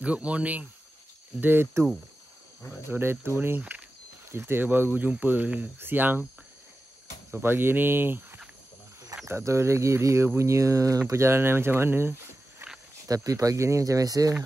Good morning. Day 2. So day 2 ni kita baru jumpa siang. So pagi ni tak tahu lagi dia punya perjalanan macam mana. Tapi pagi ni macam biasa,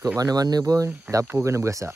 kat mana-mana pun dapur kena berasak.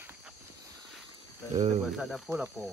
Tak berasak dapur lapar.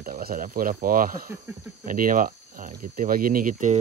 Tak berasak dapur lapar. Nanti nampak. Kita pagi ni kita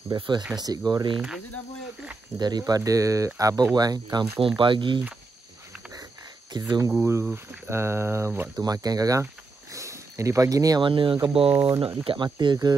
breakfast nasi goreng daripada Abang Wan, kampung pagi. Kita tunggu waktu makan sekarang. Jadi pagi ni yang mana khabar nak ikat mata ke,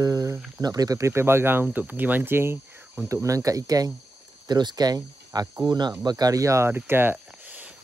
nak prepare barang untuk pergi mancing, untuk menangkap ikan. Teruskan. Aku nak berkarya dekat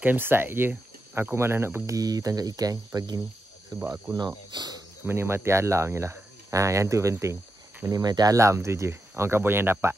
campsite je. Aku malah nak pergi tangkap ikan pagi ni. Sebab aku nak menikmati alam je lah. Yang tu penting. Menikmati alam tu je. Orang khabar yang dapat.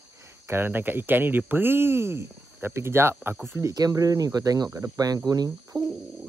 Kalau tangkap ikan ni dia perih. Tapi kejap aku flip kamera ni. Kau tengok kat depan aku ni.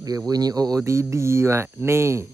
Dia punya OOTD mak. Ni.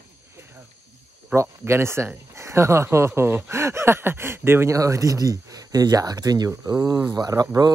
Rock Garnison. Dia punya OOTD. Ya aku tunjuk. Pak Rock bro.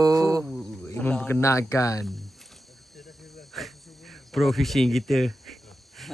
Memperkenalkan pro fishing kita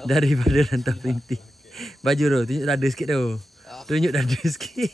daripada Rantau Perintis. Baju tu. Tunjuk dada sikit tu. Tunjuk dada sikit.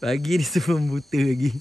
Pagi ni semua buta lagi.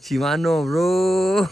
Shimano bro.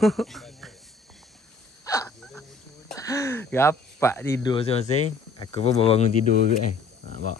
Rapat tidur masing-masing. Aku pun baru bangun tidur ke kan. Nampak.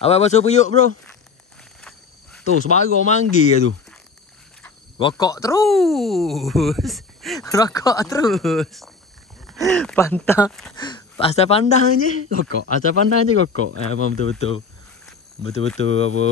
Abang basuh puyuk bro. Tu sebarang manggil tu. Rokok terus. Rokok terus. Pantang. Asal pandang je rokok. Asal pandang je rokok. Memang betul-betul. Betul-betul apa.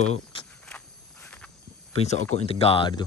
Penyesok rokok yang tegar tu.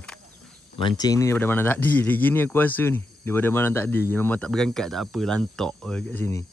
Mancing ni daripada mana tadi. Dia gini aku rasa ni. Daripada mana tadi. Memang tak berangkat tak apa. Lantok kat sini.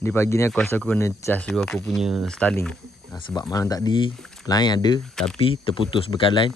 Di pagi ni aku rasa aku kena charge dulu aku punya Starlink. Sebab malam tadi line ada tapi terputus bekalan.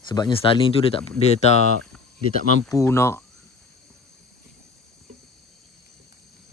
Sebabnya Starlink tu dia tak mampu nak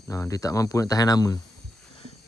dia tak mampu nak tahan lama.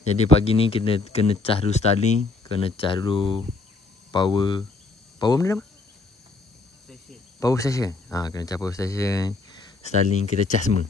Jadi pagi ni kita kena charge dulu Starlink, kena charge dulu power benda apa? Power station. Kena charge power station. Starlink kita charge semua.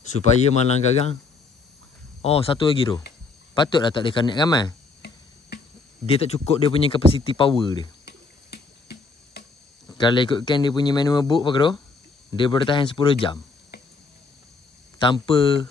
Supaya malam garang. Satu lagi tu. Patutlah tak boleh connect ramai. Dia tak cukup dia punya capacity power dia. Kalau ikutkan dia punya manual book apa tu, dia bertahan 10 jam. Tanpa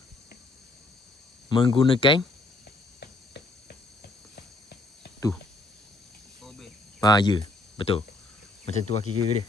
menggunakan tu. Ya, betul. Macam tu kira dia.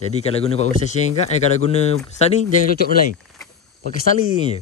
Jadi kalau guna power station kan, kalau guna Starlink jangan cocok benda lain. Pakai Starlink je.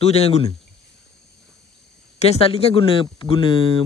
Tu jangan guna. Kan Starlink kan guna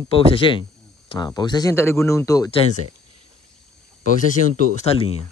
power station. Power station tak boleh guna untuk genset. Power station untuk Starlink je.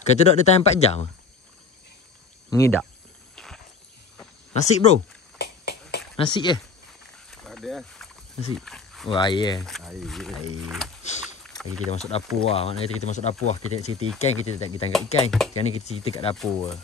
Kata tak dia tahan 4 jam. Mengidap. Nasi bro. Nasi tak ada. Nasi. Air. Lagi kita masuk dapur lah. Maknanya kita masuk dapur lah. Kita nak cerita ikan, kita tak pergi tangkap ikan. Sekarang ni kita cerita kat dapur lah.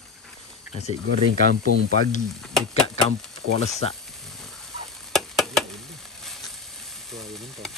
Nasi goreng kampung pagi. Dekat Kuala Lesat.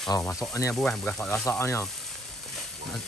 Masuk ni apa kan? Berasak-rasak ni.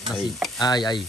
Nasi. Air.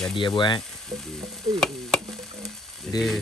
Jadi apa kan? Dia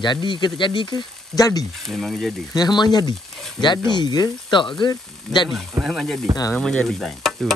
jadi ke tak jadi ke? Jadi. Memang jadi. Memang jadi. Jadi ke? Stok ke? Jadi. Memang jadi. Memang jadi. Tu.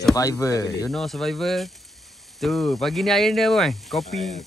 Survivor. You know Survivor? Tu, pagi ni air dia apa kan? Kopi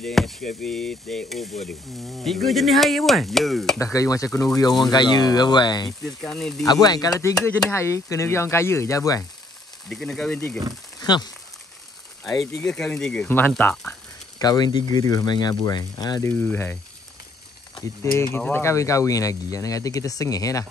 dengan Nescafe TO pun ada. 3 jenis air apa kan? Ya. Dah kaya macam kenuri orang kaya apa kan? Kita sekarang ni di Apa kan? Kalau 3 jenis air, kenuri orang kaya je apa kan? dia kena kahwin 3. Air 3 kahwin 3. Mantap. Kahwin 3 tu main abu kan. Aduh hai. Kita tak kahwin lagi. Yang kata kita sengih dah.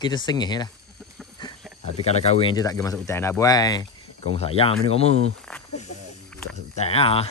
Kita sengih dah. Tapi kalau kahwin je tak ke masuk hutan dah buai. Kau sayang ni kamu. Tak masuk hutan lah.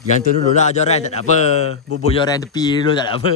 Gantung dulu lah joran tak ada apa. Bubuh joran tepi dulu tak ada apa.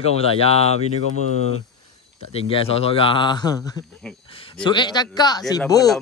Kamu sayang bini kamu. Tak tinggal seorang-seorang. Suek cakap sibuk.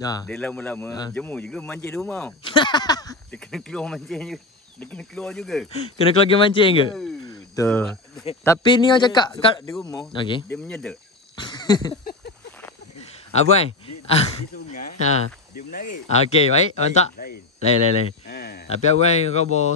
Dia lama-lama jemu juga mancing di rumah. Dia kena keluar mancing juga. Dia kena keluar juga. Kena keluar mancing ke? Betul. Tapi ni orang cakap sebab di rumah, okey. dia menyedek. Abang. Di sungai, Ha. dia menarik. Okey, baik. Mantap. Lain. Lain. Ha. Tapi abang kau bawa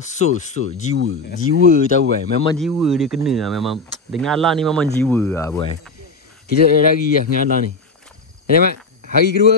jiwa. Jiwa tahu abang. Memang jiwa dia kena lah. Memang dengan Allah ni memang jiwa lah abang. Kita tak boleh lari lah dengan Allah ni. Ada mak. Hari kedua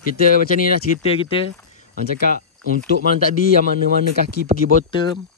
kita macam ni lah cerita kita. Orang cakap untuk malam tadi yang mana-mana kaki pergi bottom,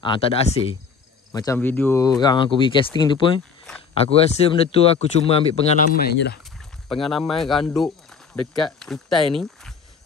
tak ada AC. Macam video yang aku pergi casting tu pun, aku rasa benda tu aku cuma ambil pengalaman je lah. Pengalaman randuk dekat hutan ni.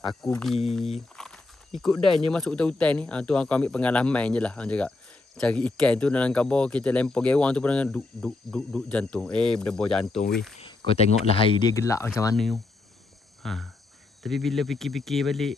Aku pergi ikut dan je masuk hutan-hutan ni. Tu aku ambil pengalaman je lah. Orang cakap cari ikan tu dalam kabur, kita lempar gewang tu pun dengan duk jantung. Berdebur jantung weh. Kau tengoklah air dia gelap macam mana tu. Tapi bila fikir-fikir balik,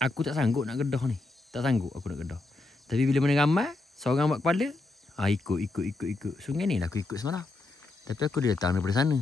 aku tak sanggup nak gedah ni. Tak sanggup aku nak gedah. Tapi bila mana ramai, seorang buat kepala, ikut. Sungai ni lah aku ikut semalam. Tapi aku dia datang daripada sana.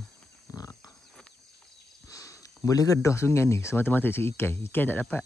Boleh gedah sungai ni semata-mata cari ikan. Ikan tak dapat.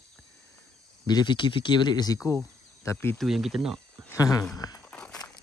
Bila fikir-fikir balik risiko. Tapi itu yang kita nak.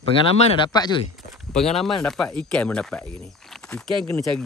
Pengalaman dah dapat cuy. Pengalaman dah dapat. Ikan pun dapat hari ni. Ikan kena cari.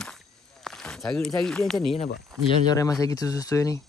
Cara nak cari dia macam ni nampak. Ni jalan-jalan masa lagi susu ni.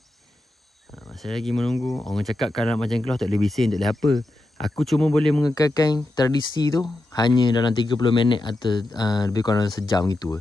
Masih lagi menunggu. Orang cakap kalau macam keluar tak boleh bising, tak boleh apa. Aku cuma boleh mengekalkan tradisi tu hanya dalam 30 minit atau lebih kurang sejam gitu.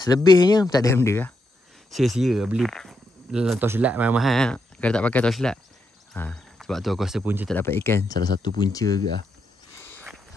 Selebihnya tak ada benda lah. Sia-sia beli torchlight mahal-mahal kalau tak pakai torchlight. Sebab tu aku rasa punca tak dapat ikan. Salah satu punca ke lah.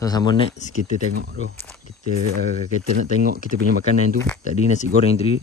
Sama-sama next kita tengok tu. Kita nak tengok kita punya makanan tu. Tadi nasi goreng tadi.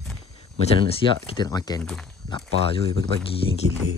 Macam nak siap kita nak makan tu. Lapar je pagi-pagi yang gila.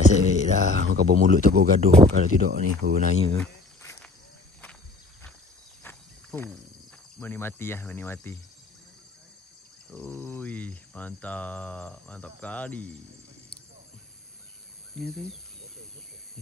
Nasib dah. Kau bermulut tak bau gaduh. Kalau tidak ni nanya. Menikmati lah, menikmati. Ui, mantap. Mantap kali.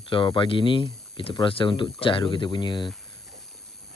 So pagi ni kita proses untuk cas dulu kita punya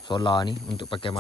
solar ni untuk pakai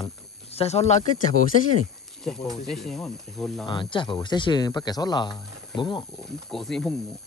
Cas solar ke cas power station ni? Cas power station kan? Cas solar. Cas power station pakai solar. Bongok. Kau sini bongok.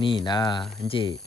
Ni lah encik.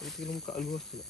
Kita kena buka luas pula.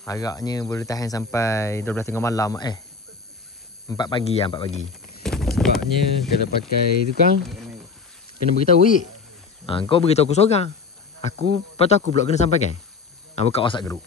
Harapnya boleh tahan sampai 12 tengah malam. 4 pagi lah, 4 pagi. Sebabnya kena pakai tu kan. Kena beritahu weh. Kau beritahu aku seorang. Aku, lepas tu aku pula kena sampaikan. Buka WhatsApp group.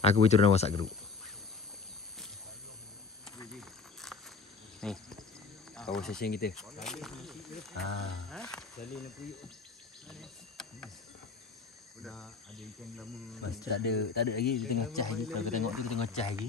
Aku beritahu dalam WhatsApp group. Ni. Power station kita. Tak ada lagi dia tengah cas lagi. Kalau kau tengok tu dia tengah cas lagi.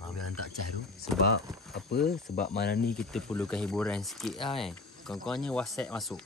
Biar hantar cas tu. Sebab apa? Sebab malam ni kita perlukan hiburan sikit lah kan. Kawan-kawannya WhatsApp masuk.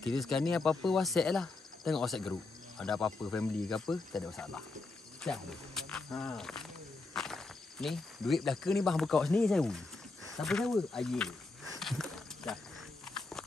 Kita sekarang ni apa-apa WhatsApp lah. Tengok WhatsApp group. Ada apa-apa family ke apa, tak ada masalah. Cas tu. Ni duit belaka ni bang buka sini saya. Siapa sewa? Ayah. Dah.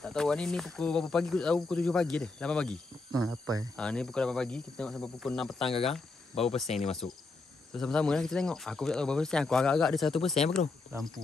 Tak tahu ni pukul berapa pagi, aku tahu pukul 7 pagi dah. 8 pagi. Ni pukul 8 pagi, kita tengok sampai pukul 6 petang garang. Baru persen ni masuk. So sama-sama lah kita tengok. Aku tak tahu berapa persen, aku agak-agak dia 100% apa tu? Lampu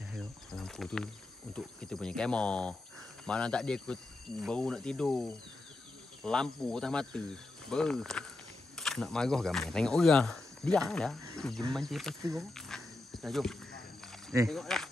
cahaya. Lampu tu untuk kita punya kamera. Malam tak dia aku baru nak tidur. Lampu atas mata. Nak marah kan main tengok orang. Dia dah. Geman dia pasti kau. Dah jom. Tengoklah.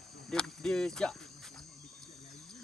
Dia sejak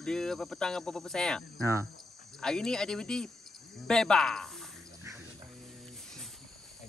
dia petang apa persen ah. Hari ni aktiviti bebas.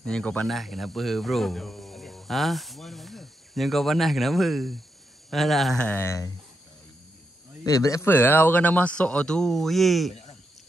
Ni kau panas kenapa bro? Yang kau panas kenapa? Alahai. Breakfast lah orang dah masak tu.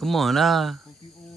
Come on lah.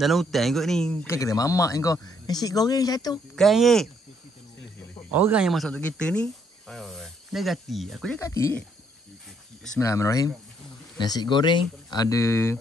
Dalam hutan kot ni. Kan kena mamak kau. Nasi goreng satu. Kan orang yang masak untuk kita ni jaga hati. Aku jaga hati. Bismillahirrahmanirrahim. Nasi goreng ada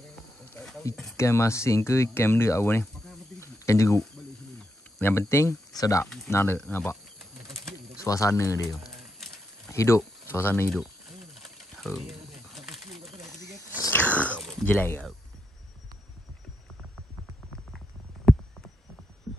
ikan masin ke ikan benda awal ni. Ikan jeruk. Yang penting sedap. Nampak. Suasana dia. Hidup. Suasana hidup. Jelai kau.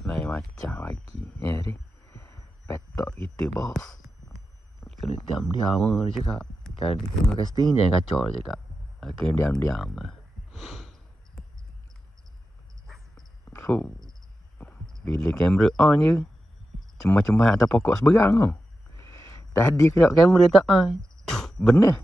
Lain macam lagi. Petok kita bos. Kena diam-diam lah dia cakap. Kalau dia tengah casting jangan kacau dia cakap. Kena diam-diam lah. Bila kamera on je, cemah-cemah atas pokok seberang tau. Tadi aku tengok kamera tak on. Bener.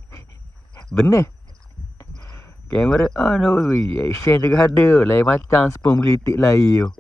Kamera on tu. Action tengah ada. Lain macam sperm gelitik lain tu.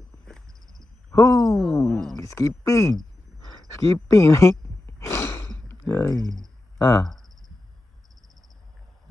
Skipping ni.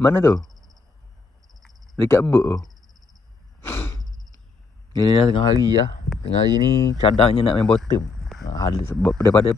Mana tu? Dekat boat tu. Ni dah tengah hari lah. Tengah hari ni cadangnya nak main bottom. Sebab daripada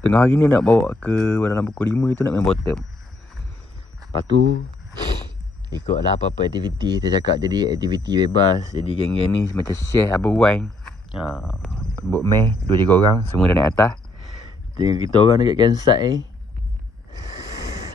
tengah hari ni nak bawa ke dalam pukul 5 tu nak main bottom. Lepas tu ikutlah apa-apa aktiviti kita cakap. Jadi aktiviti bebas. Jadi geng-geng ni macam share apa wine. Boat meh 2-3 orang semua dah naik atas. Tinggal kita orang dekat campsite ni.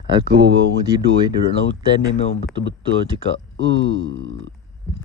Aku baru tidur duduk dalam hutan ni memang betul-betul cakap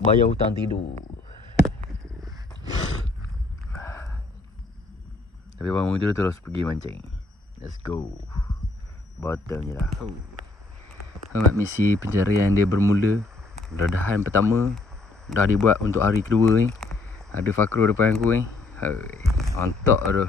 bayar hutang tidur. Tapi bangun tidur terus pergi mancing. Let's go. Bottom je lah. Selamat misi pencarian dia bermula. Redahan pertama dah dibuat untuk hari kedua ni. Ada Fakro depan aku ni. Antok tu.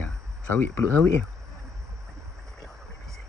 Ya, sawit, peluk sawit je.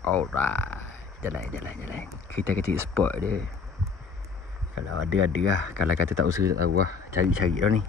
Alright. Jalan. Kita kecil spot dia. Kalau ada lah. Kalau kata tak usaha tak tahu lah. Cari-cari dah ni.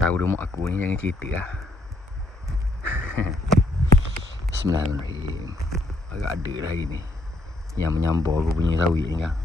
Tahu rumah aku ni jangan cerita lah. Bismillahirrahmanirrahim. Agak ada lah hari ni yang menyambor aku punya sawit ni kan.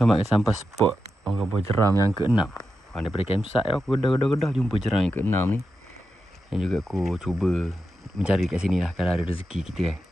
Selamat sampai spot orang buat jeram yang ke-6. Daripada campsite aku gedah jumpa jeram yang ke-6 ni. Dan juga aku cuba mencari kat sini lah kalau ada rezeki kita kan.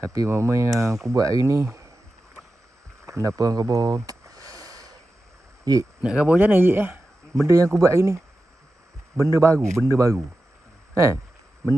Tapi mama yang aku buat hari ni, kenapa orang khabar? Yik, nak khabar macam mana Yik benda yang aku buat hari ni? Benda baru. Benda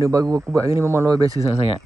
baru aku buat hari ni memang luar biasa sangat-sangat.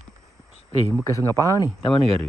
Bukan Sungai Pahang ni, Taman Negara.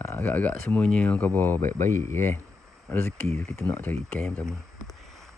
Agak-agak semuanya orang khabar baik-baik rezeki tu kita nak cari ikan yang pertama.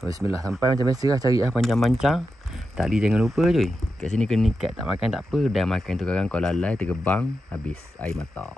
Bismillah, sampai macam biasa lah cari pancang-pancang. Tali jangan lupa cuy. Kat sini kena ikat. Tak makan tak apa. Dah makan tu kadang kau lalai tergebang. Habis air mata.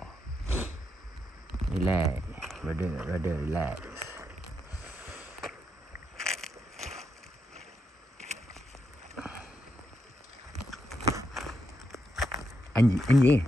Relax. Brother relax. Anjing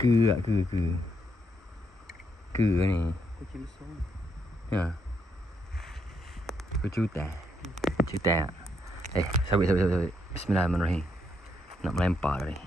Ke ni. Kucing besar. Ya. Kucing hutan. Sabit. Bismillahirrahmanirrahim. Nak melempar dah ni.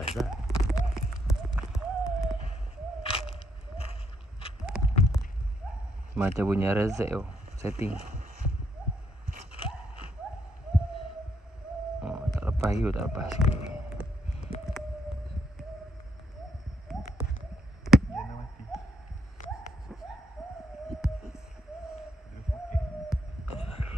Tak dah. Macam punya rezek tu. Setting. Tak lepas sikit.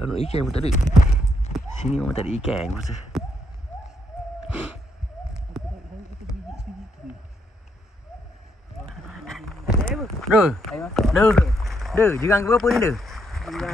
Ada ikan pun tak ada. Sini memang tak ada ikan aku rasa. Jerang ke berapa ni dah?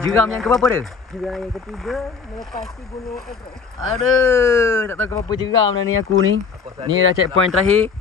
Jeram yang ke berapa dah? Jeram yang ketiga melepasi gunung Everest. Aduh, tak tahu ke berapa jeram dah ni aku ni. Ni dah checkpoint terakhir.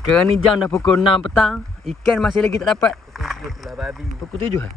Sekarang ni jam dah pukul 6 petang. Ikan masih lagi tak dapat. Pukul 7 lah babi. Pukul 7 kan?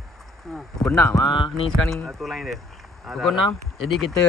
Pukul 6 ni sekarang ni. Satu line dia. Pukul 6. Jadi kita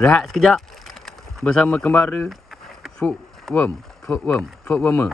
rehat sekejap bersama kembara Footwormer.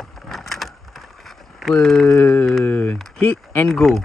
Hit and go.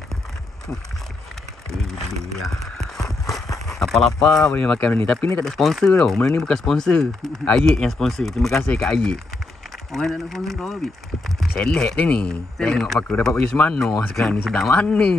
Lapar-lapar boleh makan benda ni. Tapi ni tak ada sponsor tau. Benda ni bukan sponsor. Ayik yang sponsor. Terima kasih kat Ayik. Orang nak sponsor kau Abi? Selek dia ni. Tengok Paku dapat baju semano sekarang ni. Sedang mana?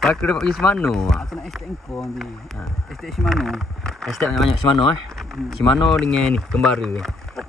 Paku dapat baju semano. Aku nak hashtag kau nanti. Hashtag Shimano. Hashtag banyak-banyak Shimano Shimano dengan ni kembara.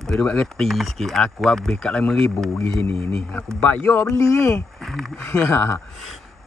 Dia buat reti sikit. Aku habis kat 5,000 pergi sini ni. Aku bayar beli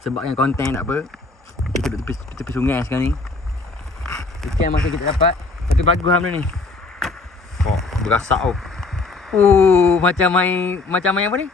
Sebab yang konten tak apa. Kita duduk tepi sungai sekarang ni. Ikan masih kita dapat. Tapi bagus benda ni. Berasak macam main apa ni?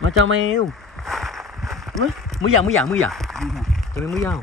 Macam main tu. Apa? Muyang. Macam main muyang.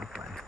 Apa ni?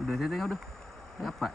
Udah saya tengok dah. Tak dapat.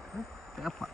Tak dapat.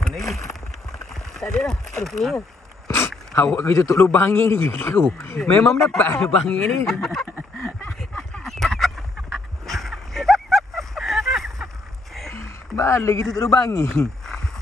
Mana lagi? Tak ada dah. Aduh, ni kan. Awak pergi tutup lubang angin ni je. Memang dapat lubang angin ni. Balik gitu tutup lubang angin.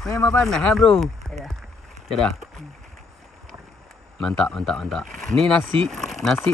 Memang panas ha bro. Dah. Mantap. Ni nasi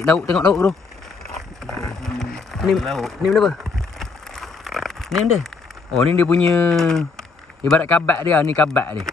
lauk, tengok lauk bro. Ni benda apa? Ni benda. Oh ni dia punya ibarat kabak dia, ni kabak dia.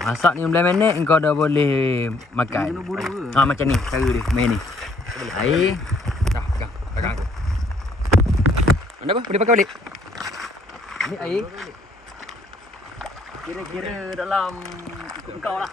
Masak ni 15 minit kau dah boleh makan. Macam ni cara dia main ni. Air. Dah pegang aku. Mana apa? Boleh pakai balik. Ni air. Kira-kira dalam ikut kau lah.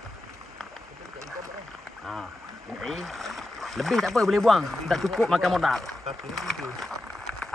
Ni air. Lebih tak apa boleh buang. Tak cukup makan modal.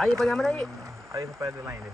Air pakai mana air? Air sampai ada lain dia.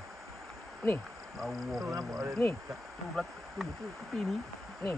Ni. Bawah. Tu nampak ada. Ni. Tu belakang tu tepi ni. Ni.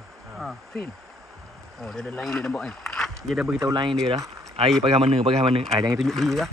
Feel. Oh, dia ada line dia nampak kan. Dia dah beritahu line dia dah. Air pakai mana. Jangan tunjuk diri lah.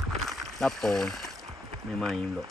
Lapor. Main pula.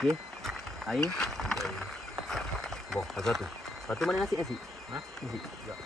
Okey. Air. Boh, agak tu. Satu mana nasi? Nasi. Nasi. Ya.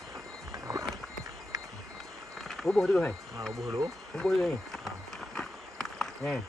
Ubuh dulu kan? Ubuh dulu. Ubuh dulu ni. Kan?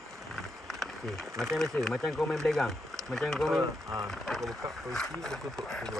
Okey, macam biasa, macam kau main belegang. Macam kau main kau buka kunci kau tutup tu.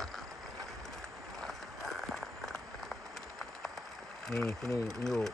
Ni, sini tunjuk.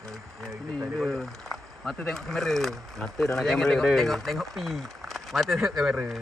Ni dia. Mata tengok kamera. Mata dalam kamera dia. Tengok pi. Mata tengok kamera.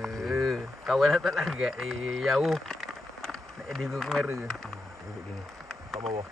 Kawan nak tak lagat jauh. Nak edit ke kamera. Tunjuk dia ni. Tak bawah.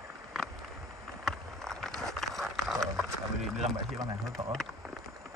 Dia lambat sikit bang kan. Tak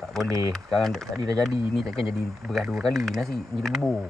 Tak boleh. Sekarang tadi dah jadi. Ni takkan jadi beras 2 kali. Nasi jadi bubur.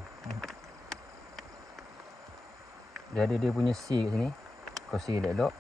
Dia ada dia punya seal kat sini. Kau seal elok.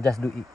Just do it.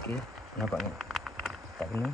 Okey. Nampak ni? Tak kena.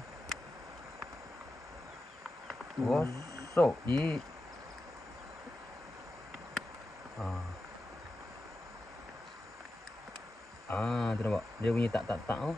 Gosok je. Tu nampak. Dia punya tak tu.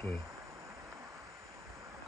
Okey.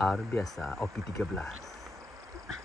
R biasa, OP13.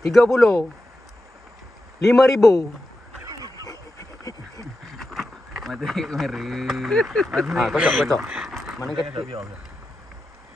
30. 5,000. Mata tengok kamera. Kocok. Mana kata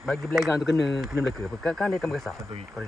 bagi belegang tu kena belaka. Kan dia akan berasap. Kau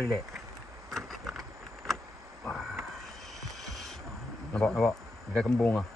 relax. Nampak. Dia kembung ah.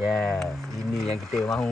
Yes, ini yang kita mahu.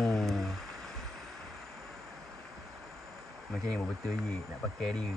Macam ni betul je nak pakai dia.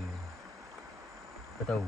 Kau tahu.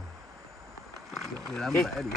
Dia lambat tu.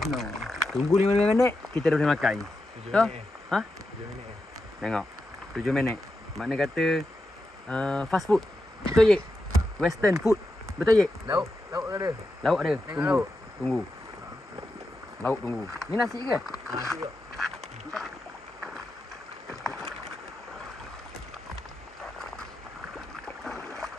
Tunggu 15 minit kita dah boleh makan. 7 minit. 7 minit. Tengok. 7 minit. Makna kata fast food. Betul je? Western food. Betul je? Lauk ada. Lauk ada. Tengok Tunggu. Lauk tunggu. Ni nasi ke? Nasi kok.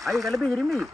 Air kat lebih jadi lembik.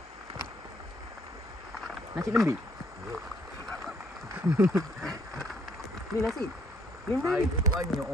Nasi lembik. Ni nasi. Lembik. Air cukup banyak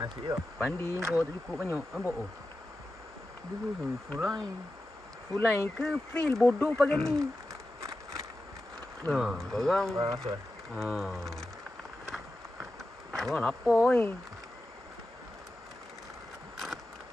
Nasi je. Pandi kau tak cukup banyak. Nampak oh. Dia tu full line. Full line ke feel bodoh pagi ni. Korang. Rasa. Korang apa ni?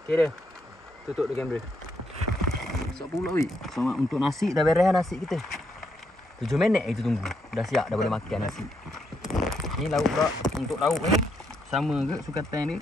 Okey dah. Tutup dia kamera. Masak pula weh. Sama untuk nasi dah beres nasi kita. 7 minit itu tunggu. Dah siap dah boleh makan nasi. Ni lauk pula. Untuk lauk ni sama ke sukatan dia?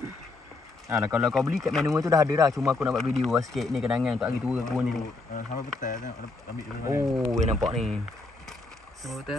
Kalau kau beli kat menu tu dah ada dah. Cuma aku nak buat video sikit ni kenangan untuk hari tua aku ni. Sampai petai tengok ambil dulu. Oh, nampak ni.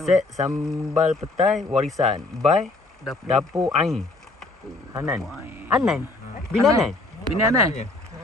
Set sambal petai warisan by Dapur Ain. Hanan. Bin Hanan.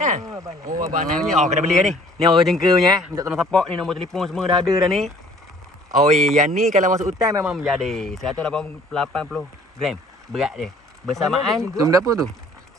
Ha? Oh, abang Anan punya. Oh, kena beli dah ni. Ni orang jengka punya. Minta tolong support ni, nombor telefon semua dah ada dah ni. Oh, yang ni kalau masuk hutan memang menjadi 180 gram berat dia. Bersamaan Tu benda apa tu?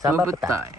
sambal petai.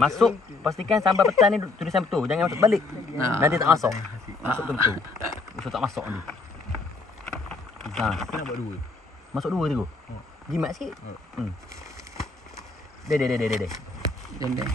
Masuk, pastikan sambal petai ni tulisan betul. Jangan masuk balik. Nanti tak masuk. Masuk tu betul. Masuk tak masuk ni. Kita nak buat 2. Masuk 2 tu. Jimat sikit. Deh. Dendeng.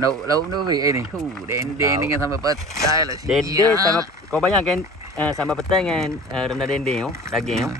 Lauk tu ni. Dendeng dengan sambal petai lah sini. Dendeng sama kau bayangkan sambal petai dengan rendah dendeng tu, daging tu.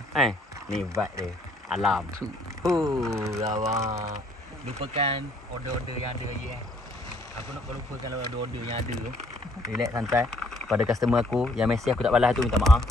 Ni vibe dia. Alam. Awak. Lupakan order-order yang ada lagi Aku nak kau lupakan order-order yang ada tu. Relax santai. Pada customer aku yang mesej aku tak balas tu minta maaf.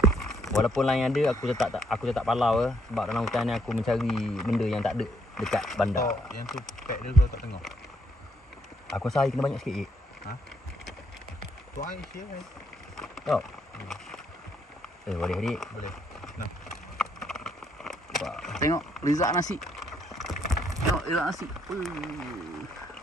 Walaupun lain ada aku tetap palau sebab dalam hutan ni aku mencari benda yang tak ada dekat bandar. Yang tu pack dia kau tak tengok. Aku rasa air kena banyak sikit. Tu air siap. Tengok. Boleh adik. Boleh. Tengok Rizak nasi. Tengok Rizak nasi.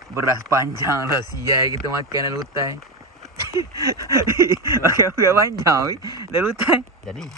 Beras panjang lah sial kita makan dalam hutan. Makan beras panjang dalam hutan. Jadi.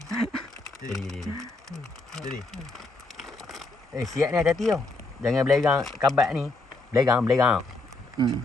Siap ni hati-hati tau. Jangan belerang kabat ni. Belerang.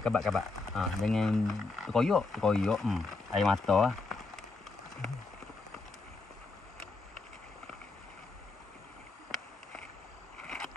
Kabat. Jangan terkoyok. Air mata lah.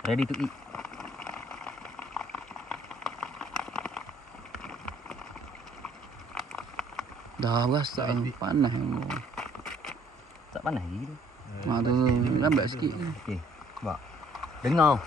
Ready to eat. Dah beras tak panas. Tak panas lagi tu. Tu lambat sikit. Okey. Sebab dengar.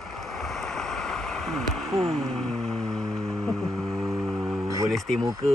Boleh steam muka.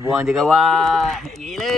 Buang je kawan. Gila.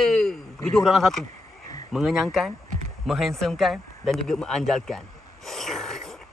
7 dalam 1. Mengenyangkan, menghandsomekan dan juga menganjalkan.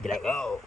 Gila go.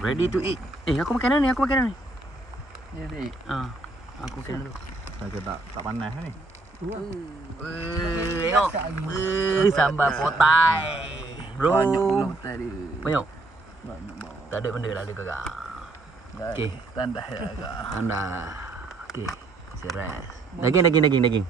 Ready to eat. Aku makan ni. Ya dik. Aku makan dulu. Tak panas ni. Tengok. Sambal potai. Bro. Banyak pula petai dia. Banyak. Banyak bawah. Tak ada benda lah dia kakak. Okey. Tandah ya kak. Anda. Okey. Serius. Daging.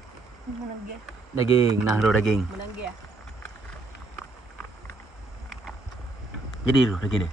Daging. Nahro daging. Menanggih. Jadi tu daging dia.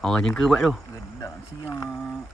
Orang jengka buat tu. Gedak siap.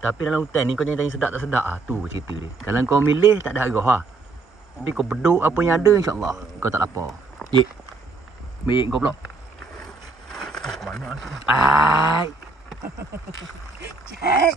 Tapi dalam hutan ni kau jangan tanya sedap tak sedap tu cerita dia. Kalau kau milih tak ada harga Tapi kau beduk apa yang ada insya-Allah kau tak lapar. Baik kau pula. Banyak nasi. Ai. Cek.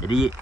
Jadi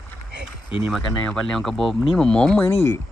ini makanan yang paling orang kebom ni momen ni.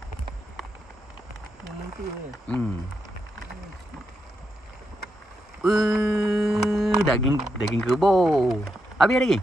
Daging kerbau. Habis daging?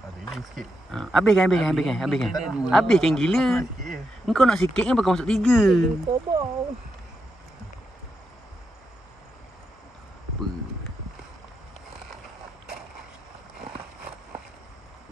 Ada lagi sikit. Habiskan gila. Engkau nak sikit kan pakai masuk 3. Kobau.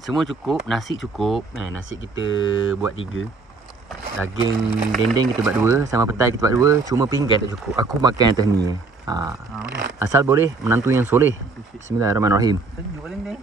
Semua cukup, nasi cukup. Nasi kita buat 3. Daging dendeng kita buat 2, sama petai kita buat 2. Cuma pinggan tak cukup. Aku makan atas ni. Asal boleh menantu yang soleh. Bismillahirrahmanirrahim. Sejuk dendeng.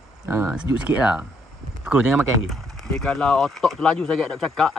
Sejuk sikit lah. Kau jangan makan lagi. Dia kalau otok tu laju sangat nak bercakap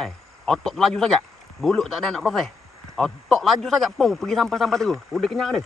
otok tu laju sangat. Mulut tak ada nak proses. Otok laju sangat pun pergi sampai terus. Udah kenyang dah.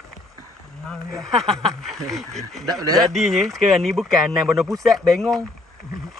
Jadinya sekarang ni bukan Nan Bandar Pusat bengong.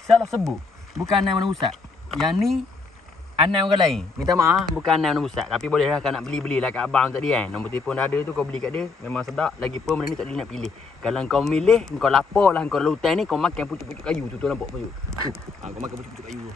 Salah sebut. Bukan Nan Bandar Pusat. Yang ni Anan orang lain. Minta maaf bukan Anan Bandar Pusat. Tapi boleh lah kau nak beli-belilah kat abang tadi kan. Nombor telefon dah ada tu kau beli kat dia. Memang sedap. Lagipun benda ni tak boleh nak pilih. Kalau kau milih, kau lapar lah kau dalam hutan ni kau makan pucuk-pucuk kayu tu nampak pucuk. Kau makan pucuk-pucuk kayu.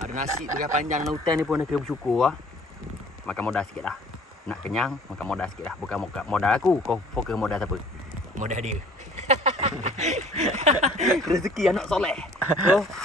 Ada nasi beras panjang dalam hutan ni pun dah kena bersyukur lah. Makan modal sikit lah. Nak kenyang, makan modal sikit lah. Bukan modal aku. Kau fokus modal siapa? Modal dia. Rezeki anak soleh.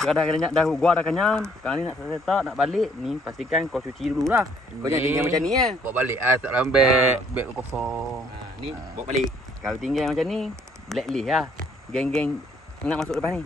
Gua dah kenyang. Sekarang ni nak set-up, nak balik. Ni pastikan kau cuci dulu lah. Kau jangan tinggal macam ni Bawa balik tak lambat. Beg kosong. Ni bawa balik. Kalau tinggal macam ni, blacklist lah. Geng-geng nak masuk depan ni.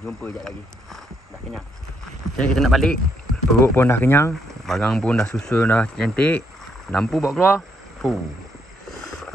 Jumpa sekejap lagi. Dah kenyang. Jadi kita nak balik. Perut pun dah kenyang. Barang pun dah susun dah cantik. Lampu bawa keluar.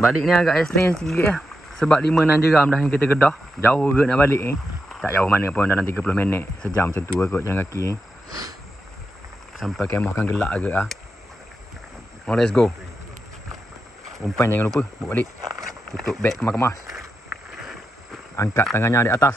Balik ni agak ekstrim sikit lah. Sebab 5-6 jeram dah yang kita kedah. Jauh ke nak balik ni. Tak jauh mana pun, dalam 30 minit. Sejam macam tu kot jalan kaki ni. Sampai kemah kan gelap agak ah. Oh, let's go. Umpan jangan lupa bawa balik. Tutup beg kemas-kemas. Angkat tangannya di atas.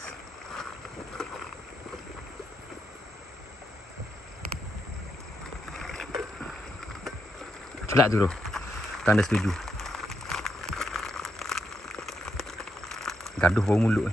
Celak tu bro. Tanda setuju. Gaduh bau mulut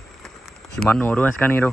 Si mana tu sekarang ni tu.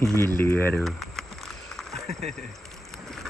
Gila tu.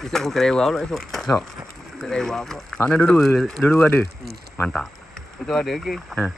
Esok aku kerewa pula esok. So, Kerewa pula. mana dua-dua ada. Mantap. Itu ada ke? Ha.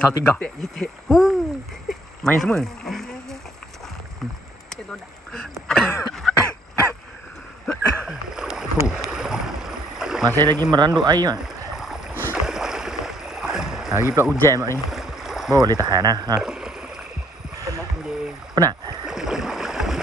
Saltiga. Jitik. Main semua. Masih lagi meranduk air mak. Hari pula hujan mak ni. Boleh tahan lah. Ha. Penat?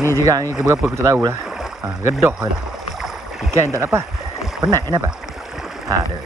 Ni juga ni keberapa aku tak tahu lah. Ha, redoh lah. Ikan tak dapat. Penat kenapa? Ha, ada.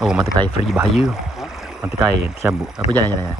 Oh, mata kail free bahaya. Mata kail tercabut. Apa jalan-jalan?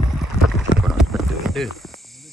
Betul tu.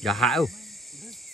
Jahat tu.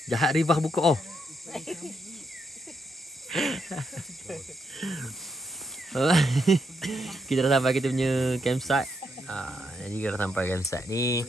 Jahat rivah buka oh. Kita dah sampai kita punya campsite. Jadi kita dah sampai campsite ni.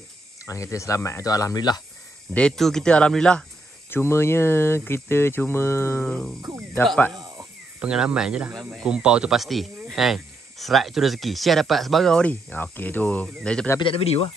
Mana kita selamat tu alhamdulillah. Day tu kita alhamdulillah. Cumanya kita cuma dapat pengalaman je lah. Kumpau tu pasti. Strike tu rezeki. Syah dapat sebarau ni. Okey tu. Tapi tak ada video lah.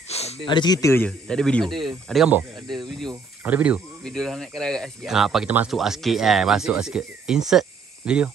Ada cerita je. Tak ada video. Ada gambar? Ada video. Ada video? Video dah naik kedarat sikit. Apa kita masuk sikit masuk sikit. Insert video.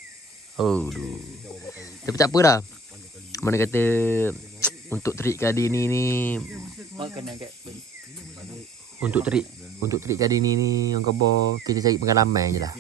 Oh duh. Tapi tak apalah. Mana kata untuk trik kali ni Makan agak. untuk trik kali ni orang khabar kita cari pengalaman je lah.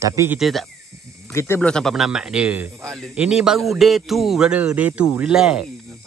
Tapi kita belum sampai penamat dia. Ini baru day 2 brother, day 2.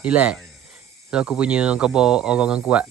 Relax. So aku punya orang khabar orang kuat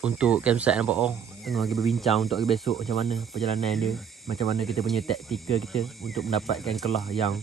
untuk campsite nampak tengah lagi berbincang untuk hari besok macam mana perjalanan dia. Macam mana kita punya taktikal kita untuk mendapatkan kelah yang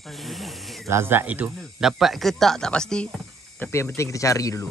lazat itu. Dapat ke tak pasti. Tapi yang penting kita cari dulu.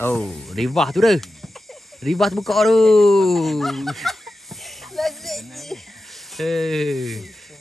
Oh, rivah tu dah. Rivah terbuka tu.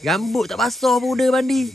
Rambut tak basah pun udah mandi.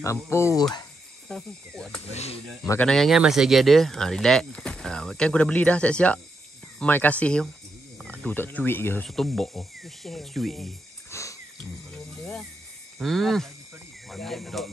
Mampu. Makanan yang masih lagi ada. Relax. Makan aku dah beli dah siap-siap. Mai kasih tu. Tu tak cuik ke satu bok. Cuik ke. Dok.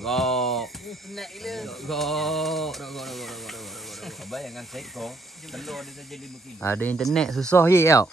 Bayangkan seekor telur dia saja 5 kilo. Ada internet susah je tau.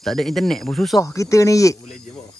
Tak ada internet pun susah kita ni je.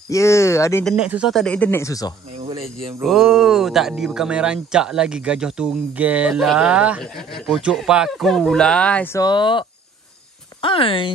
Ya, ada internet susah, tak ada internet susah. Main Mobile Legend bro. Oh, tadi bukan main rancak lagi, gajah tunggal lah. Pucuk paku lah esok.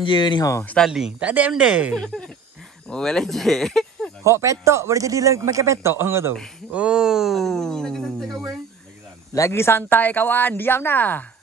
Je ni Starlink. Tak ada benda. Mobile Legend. Hok petok boleh jadi makan petok kau tahu. Oh. Lagi santai kawan, diam dah.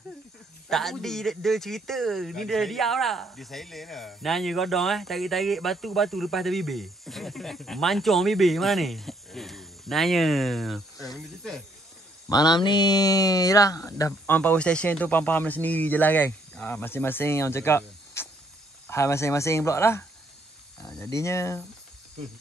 Tadi dia cerita, ni dia diam dah. Dia silent lah. Nanya godong tarik-tarik batu-batu lepas atas bibir. Mancung bibir mana ni? Nanya. Malam ni lah dah on power station tu faham-faham sendiri je lah kan. Masing-masing yang cakap hal masing-masing pula lah. Jadinya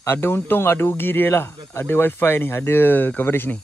ada untung ada rugi dia lah. Ada wifi ni, ada coverage ni.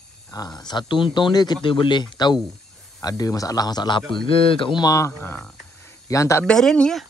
Satu untung dia kita boleh tahu ada masalah-masalah apa ke kat rumah. Yang tak best dia ni lah.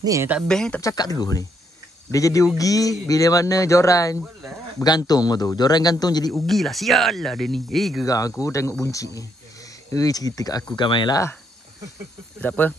Ni yang tak best tak bercakap teguh ni. Dia jadi rugi bila mana joran bergantung tu. Joran gantung jadi rugi lah. Sial lah dia ni. Gerang aku tengok buncit ni. Cerita kat aku kan main lah. Tak apa.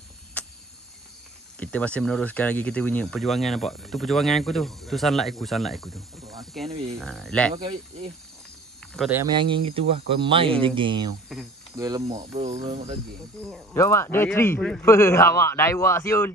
Kita masih meneruskan lagi kita punya perjuangan nampak. Tu perjuangan aku tu. Tu sunlight aku tu. Makan ni. Relax. Kau tak payah main angin gitu lah. Kau main je game. Dia lemak bro, lemak daging. Yo mak, day 3. Apa mak, daiwa siul.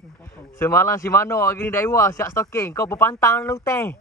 Semalam si Mano hari ni daiwa siap stocking. Kau berpantang dalam hutan.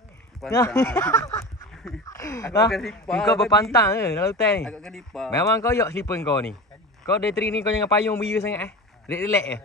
Kau berpantang ke dalam hutan. Agak kedipah. Memang kau yok slipper kau ni. Kau day 3 ni kau jangan payung beria sangat Relax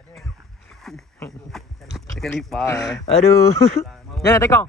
Khalifah. Aduh. Jangan tekong.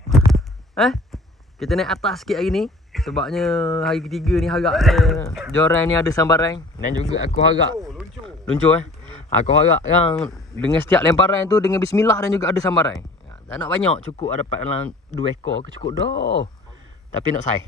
Kita naik atas sikit hari ni. Sebabnya hari ketiga ni harapnya joran ni ada sambaran. Dan juga aku harap luncur aku harap yang dengan setiap lemparan tu dengan bismillah dan juga ada sambaran. Tak nak banyak, cukup dapat dalam 2 ekor ke cukup dah. Tapi nak sai.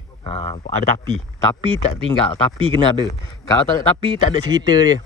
Ada tapi. Tapi tak tinggal, tapi kena ada. Kalau tak ada tapi tak ada cerita dia.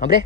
Apa dia?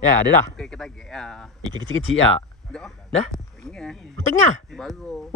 Ya, ada dah. Ikan target ah. Ikan kecil-kecil ah. Dah? Tengah. Baru.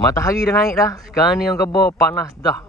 Matahari dah naik dah. Sekarang ni orang kebor panas dah.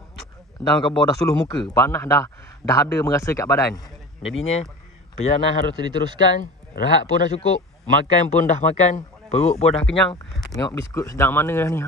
Dah orang kebor dah suluh muka. Panas dah ada merasa kat badan. Jadinya perjalanan harus diteruskan. Rehat pun dah cukup. Makan pun dah makan. Perut pun dah kenyang. Tengok biskut sedang mana dah ni.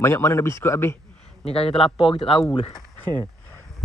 Banyak mana dah biskut habis. Ni kalau kita lapar kita tahu lah.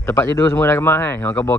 Tempat tidur semua dah kemas kan. Orang kebor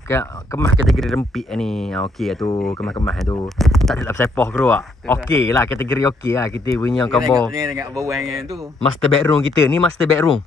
kemas kategori rempit ni. Okey lah tu. Kemas-kemas tu. Tak ada lap sepoh keruak. Okey lah kategori okey lah. Kita punya orang kebor. Ni tengok bawang yang tu. Master bedroom kita. Ni master bedroom.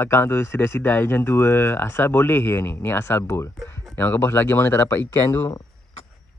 Akang tu sidai-sidai macam tu. Asal boleh je ni. Ni asal bol. Yang kebor lagi mana tak dapat ikan tu.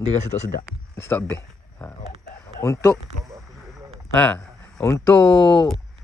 Dia rasa tak sedap. Stop best. Untuk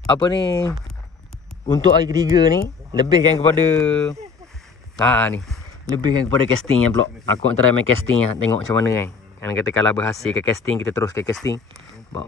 apa ni? Untuk hari ketiga ni lebihkan kepada ni. Lebihkan kepada casting yang pula. Aku nak try main casting lah. Tengok macam mana kan. Kan kata kalau berhasil ke casting, kita terus ke casting.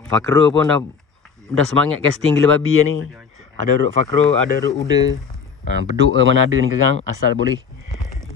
Fakro pun dah semangat casting gila babi lah ni. Ada rut Fakro, ada rut Uda. Beduk mana ada ni kerang, asal boleh.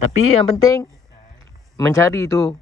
Tapi yang penting mencari tu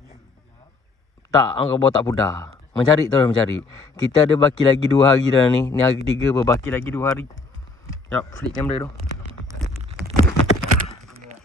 tak, orang kebor tak pudar. Mencari terus mencari. Kita ada baki lagi 2 hari dah ni. Ni hari ketiga, berbaki lagi 2 hari. Jap, flip kamera tu.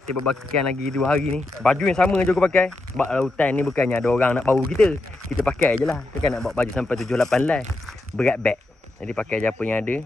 Kita berbakikan lagi 2 hari ni. Baju yang sama je aku pakai. Sebab lautan ni bukannya ada orang nak bau kita. Kita pakai je lah. Takkan nak bawa baju sampai 7-8 lai. Berat bag. Jadi pakai je apa yang ada.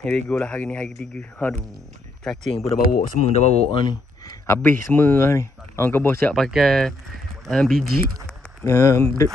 Here we go lah hari ni, hari ketiga. Aduh, cacing pun dah bawa semua, dah bawa ni. Habis semua lah ni. Orang kebor siap pakai biji.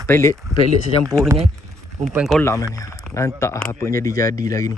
Pellet saya campur dengan umpan kolam lah ni. Lantak lah apa yang jadi-jadi lagi ni.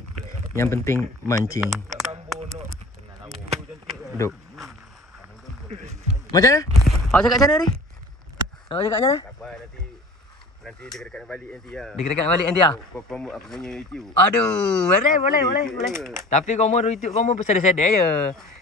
Yang penting mancing. Duk. Macam mana? Awak cakap macam mana ni? Awak cakap macam mana? Nanti dekat balik nanti lah. Dekat balik nanti lah? Kau promote aku punya YouTube. Aduh, boleh. Tapi kau mau YouTube kau mau sedar-sedar je.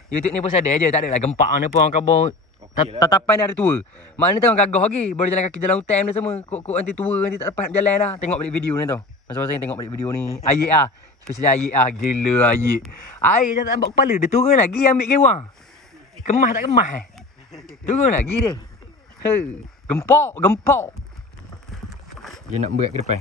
YouTube ni pun sedar je, tak adalah gempak mana pun orang kebor. Tatapan dia ada tua. Maknanya tengok gagah lagi. Boleh jalan kaki jalan hutan dia semua. Kok nanti tua nanti tak dapat jalan dah. Tengok balik video ni tau. Masa-masa ni tengok balik video ni. Ayik ah. Especially ayik ah. Gila ayik. Ayik dah tak nampak kepala. Dia turun lagi ambil kewang. Kemas tak kemas Turun lagi dia. Gempok. Dia nak berat ke depan.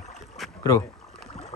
Bro.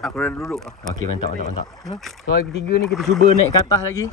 Aku dah duduk. Okey, mantap. So hari ketiga ni kita cuba naik ke atas lagi.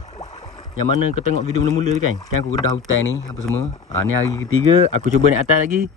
Yang mana kau tengok video mula-mula tu kan. Kan aku dah hutan ni apa semua. Ni hari ketiga aku cuba naik atas lagi.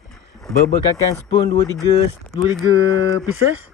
Berbekalkan spoon 2-3 pieces.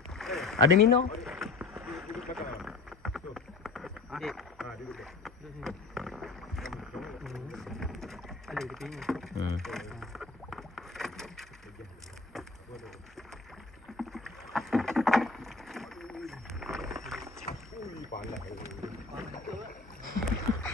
Ada minum.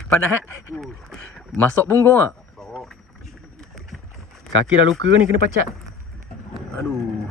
Panas. Masuk punggung tak? Kaki dah luka ni, kena pacat. Aduh.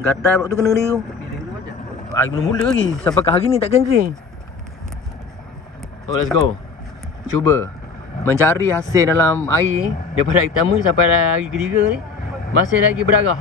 Gatal pula tu kena dia tu. Air mula-mula lagi. Sampai ke hari ni tak kering. So let's go. Cuba mencari hasil dalam air daripada hari pertama sampai hari ketiga ni. Masih lagi berdarah.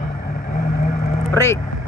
Break.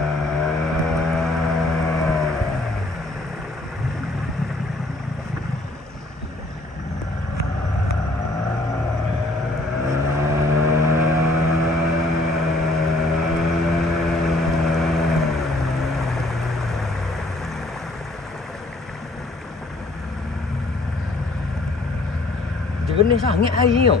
Jernih sangat air tau.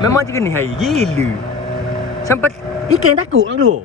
Memang jernih air. Gila. Sampai ikan takut nak keluar.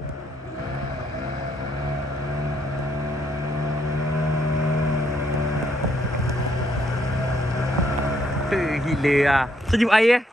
Gila lah. Sejuk air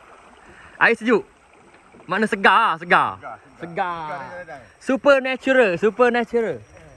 Air sejuk. Makna segar. Supernatural.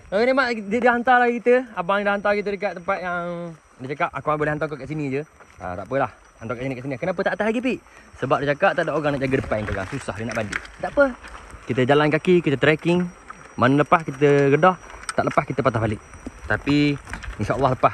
Lalu ni mak dia hantar lah kita. Abang dia hantar kita dekat tempat yang dia cakap aku boleh hantar kau kat sini je. Tak apalah. Hantar kat sini. Kenapa tak atas lagi Pik? Sebab dia cakap tak ada orang nak jaga depan kau kan. Susah dia nak balik. Tak apa. Kita jalan kaki, kita trekking. Mana lepas kita redah, tak lepas kita patah balik. Tapi insya-Allah lepas.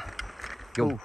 Jom.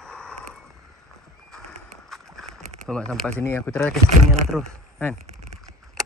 Mak sampai sini aku try casting lah terus. Kan?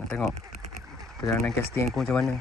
Nak tengok perjalanan casting aku macam mana.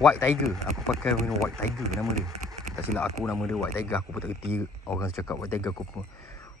White Tiger. Aku pakai White Tiger nama dia. Tak silap aku nama dia White Tiger. Aku pun tak kerti. Orang cakap White Tiger aku pun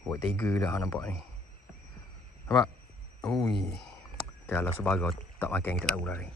White Tiger dah nampak ni. Nampak? Ui. Kalau sebagai tak makan kita tahu lah ni.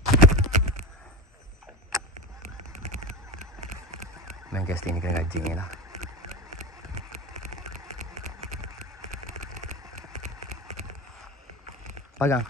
Main casting ni kena gajing ni lah. Pagang.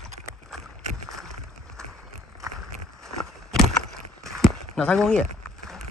Nak sagung lagi tak?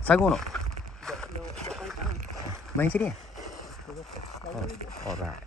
Sagung tak? Main sini ya? Oh, alright.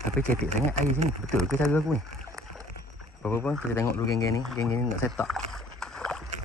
Tapi cetek sangat air sini. Betul ke cara aku ni? Apa pun kita tengok dulu geng-geng ni. Geng-geng ni nak set up.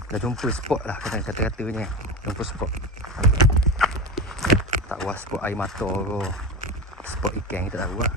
Dah jumpa spot lah kata-katanya. Jumpa spot. Tak puas spot air mata ke. Spot ikan kita tak tahu lah.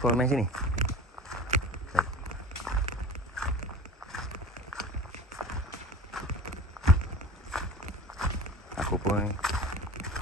Kau main sini. Aku pun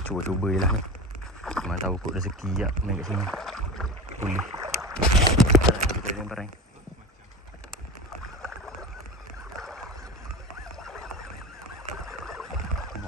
cuba-cuba je lah ni. Mana tahu kot rezeki je main kat sini. Boleh. Kita lempar ni.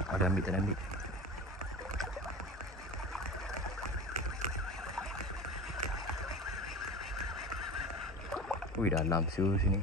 Ada ambil tak ambil. Ui, dalam sini.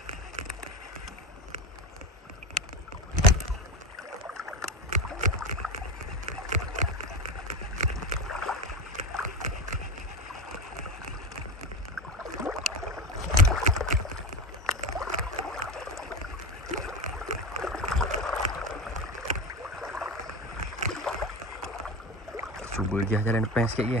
Cuba je jalan depan sikit je.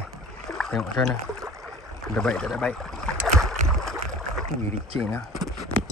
Tengok macam mana. Ada baik tak ada baik. Ui, licin lah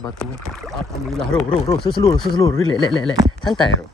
batu ni. Alhamdulillah. Roh. Seseluruh. Relax. Santai roh.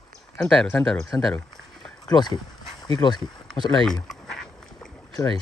Keluar sikit. Ni keluar sikit. Masuk air.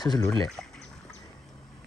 Seseluruh.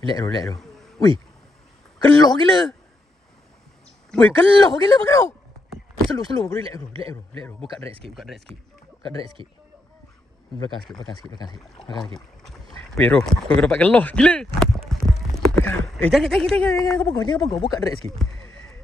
Relax roh. Wih. Keluar gila. Bergerak. Slow. Relax roh. Buka drag sikit. Belakang sikit. Weh, Roh, kau dapat keloh. Gila. Jangan pegau. Buka drag sikit.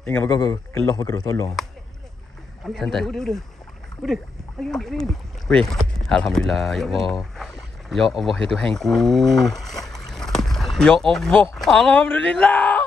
Jangan pegau kau. Keloh bergerak, tolong. Santai. Udah. Lagi ambil. Weh, alhamdulillah ya Allah. Ya Allah ya Tuhanku. Ya Allah, alhamdulillah.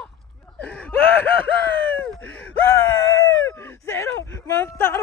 Zero, mantap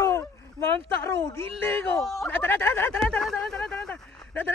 roh, gila kau. Dah.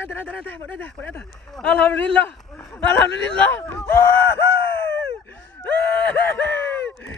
Alhamdulillah.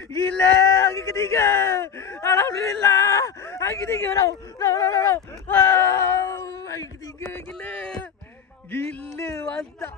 Gila, hari ketiga. Alhamdulillah. Hari ketiga tau. Hari ketiga gila mantap.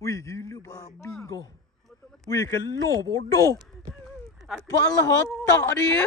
Wih, gila babi kau. Wih, keluar bodoh. Pala otak dia.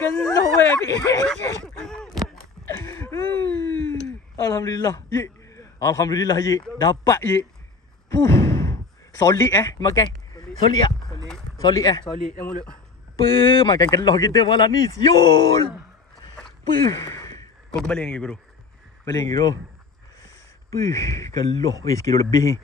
Keluh baby. Alhamdulillah, ye. Alhamdulillah, ye. Dapat, ye. Solid makan. Solid tak? Solid Solid dah mulut. Makan keloh kita malam ni. Siul. Kau kembali lagi guru. Balik lagi guru. Keloh. Sekilo lebih ni.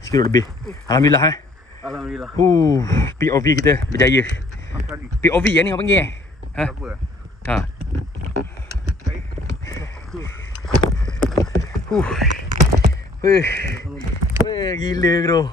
Sekilo lebih. Alhamdulillah Alhamdulillah. POV kita berjaya. POV ni orang panggil Apa? Ha. Gila bro.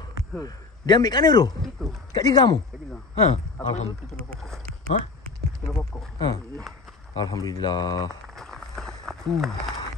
Dia ambil kat mana bro? Itu. Kat jeram tu? Kat jeram. Ha. Aku Alhamdulillah. tu kena pokok. Ha? Kena pokok. Ha. Alhamdulillah.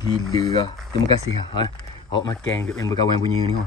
Gila lah. Terima kasih lah. Awak makan kat member kawan punya ni.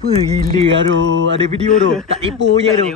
Gila lah tu. Ada video tu. Tak tipu je tu.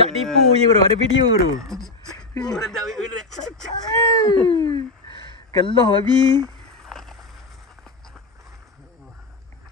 Tak tipu je bro. Ada video tu. Keloh babi.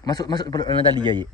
Masuk dalam tali je.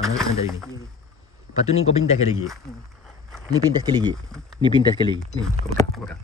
Masuk dalam tali ni. Lepas tu ni kau pintas sekali lagi. Ni pintas sekali lagi. Ni pintas sekali lagi. Ni kau pegang.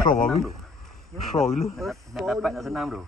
Pro dulu. Dapat tak senang bro.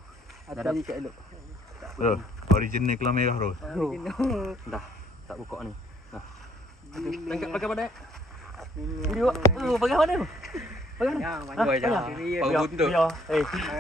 Atas ni kat elok. Original kelam merah bro. Dah. Tak buka ni. Tangkap pakai pada. Video. Pakai mana tu? Pakai mana?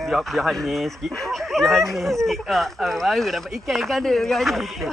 Ya, Biar hanyir sikit. Biar hanyir sikit. Baru dapat ikan ada. Biar hanyir sikit.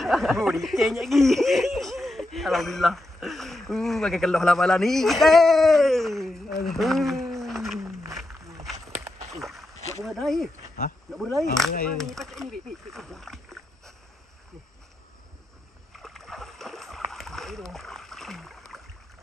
Ikan lagi. Alhamdulillah. Pakai keloh lah malam ni kita. Nak buat air. Ha? Nak buat air. Buat air. Ni pakai ni, pik.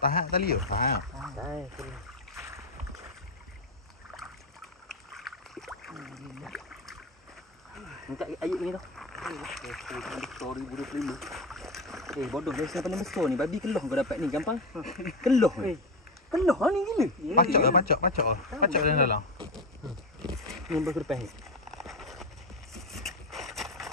Tahan tali tu. Tahan. Minta air ni tau. Story 2025. Bodoh biasa paling besar ni. Babi keloh kau dapat ni gampang. Keloh ni. Keloh ni gila. Pacak lah, pacak. Pacak dalam dalam. Ni nombor depan ni.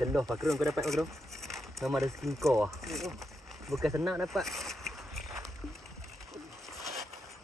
Keloh Pakron kau dapat Pakron. Nama rezeki kau lah. Bukan senang dapat.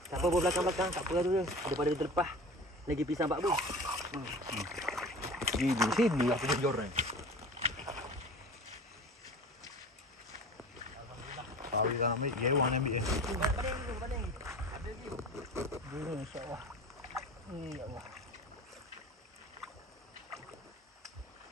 Tak apa belakang-belakang. Tak apa tu je. Daripada dia terlepas. Lagi pisang Pak Bu. Sini aku pun jorang. Kali dah ambil, dia orang ambil je. insya-Allah. Ya Allah.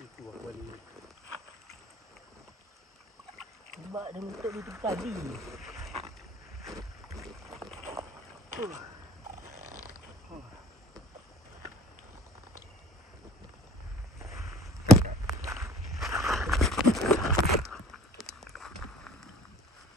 Itu aku balik. Sebab dia nutup itu tadi.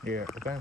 Ya, bukan.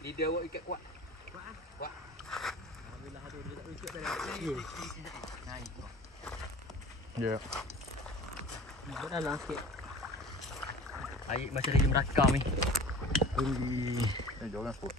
Lidah awak ikat kuat. Ya. Buat dalam sikit. Air macam lagi merakam ni. Jorang sport.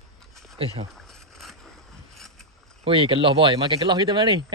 Oi, keloh boy. Makan keloh kita malam ni.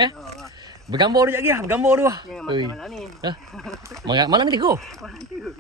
Bergambar tu lagi lah. Bergambar tu lah. Jangan makan malam ni. Malam ni teguh.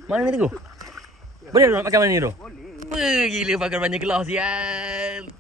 Malam ni teguh. Boleh nak makan malam ni tu? Boleh. Gila makan banyak keloh sial.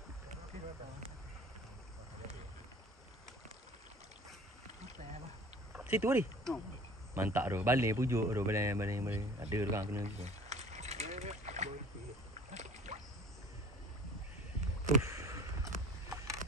Situ ni. Mantap tu. Balik pujuk tu. Balik. Ada tu kan kena.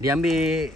Dia ambil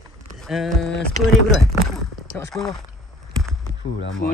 spoon ni bro. Tengok spoon kau. Lama.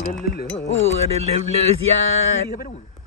Ada lele sial.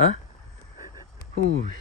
Ha?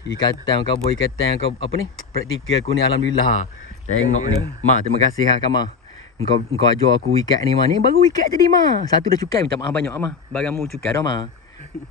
Ikatan kau boy, ikatan kau apa ni? Praktikal aku ni alhamdulillah. Tengok ni. Mak terima kasih lah Kama. Engkau ajar aku ikat ni mah. Ni baru ikat tadi mah. Satu dah cukai, minta maaf banyak mah. Barangmu cukai dah mah.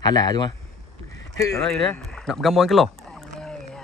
Halal tu mah. Halal dia. Nak bergambar keloh.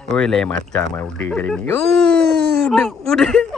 Oi lain macam mah udah kali ni.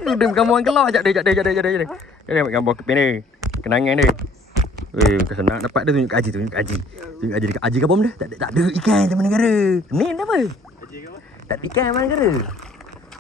Udah bergambar keloh. Jap dia. Dia ambil gambar ke ni. Kenangan dia. Bukan senang dapat dia tunjuk kaji. Tunjuk kaji dekat Haji Kabom dah. Tak ada ikan Taman Negara. Ni apa? Haji Kabom. Tak ada ikan Taman Negara.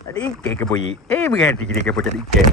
Tak ada ikan ke boy? Berganti kita ke pocah ikan.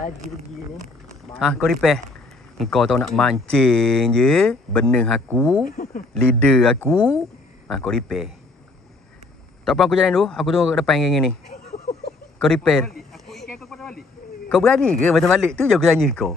gaji pergi ni. Ha, kau repair. Kau tahu nak mancing je, benih aku, leader aku. Ha, kau repair. Tak apa, aku jalan dulu. Aku tunggu kat depan geng ni. Kau repair. Aku ikan kau pada balik. Kau berani ke patah balik? Tu je aku tanya kau.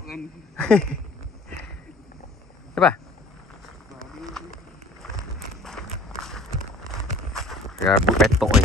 Apa? Rabut petok ni.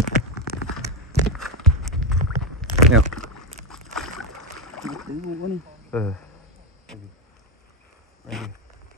Tengok.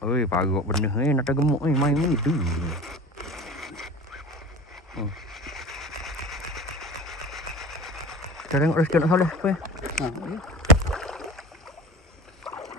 Oi, parok benih ni nak gemuk ni main ni tu. Kita tengok rezeki nak soleh apa ya?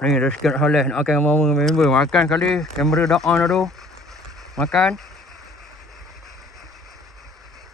Ni rezeki nak soleh nak makan sama member. Makan kali kamera doa dah tu. Makan.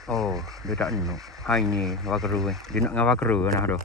Oh, dia tak nak. Hai ni wakaru ni. Dia nak dengan wakaru nah tu.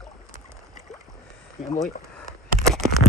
Ya boy.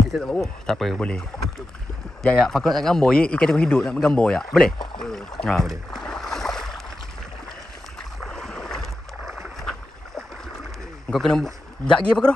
Kita tak bawa. Tak apa, boleh. Ya, Fakir nak gambar ye, ikan tengok hidup nak gambar ya. Boleh? Ha, boleh. Kau kena jak lagi apa kau?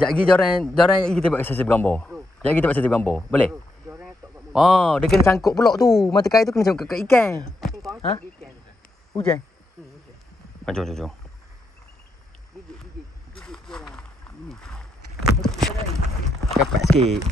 Jak lagi joran kita buat sesi bergambar. Jak kita buat sesi bergambar. Boleh? Oh, dia kena cangkuk pulak tu. Mata kai tu kena cangkuk kat ikan. Ha? Hujan. Jom. Kepek sikit.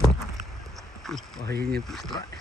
Wah, ini strike.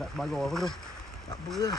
Tak bagus apa tu? Tak apa lah.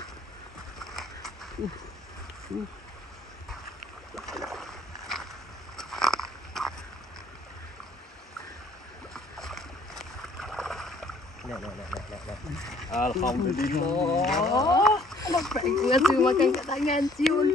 Alhamdulillah. Bapak aku rasa makan kat tangan cium.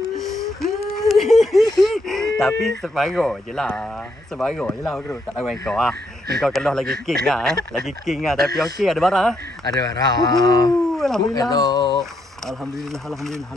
Tapi separuh je lah. Bro. Tak lawan kau ah. Kau keluh lagi king ah. Lagi king ah. Tapi okey ada barang ah. Ada barang. Alhamdulillah. Alhamdulillah.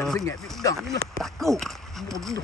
Tak sengat pergi udang ni lah. Takut.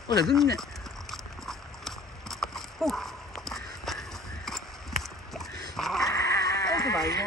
Oh, tak sengat.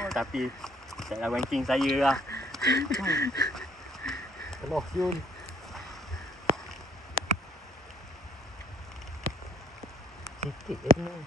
Tapi tak lawan king saya lah. Keluh siul. Sikit je ni.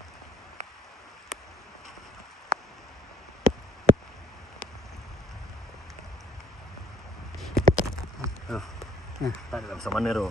Tak ada besar mana tu.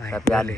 Tapi ada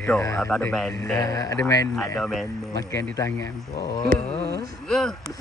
mana. Ada mana. Ada mana. Makan di tangan. Oh.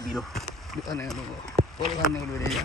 Biru. Di sana dulu. Boleh sana dulu dia.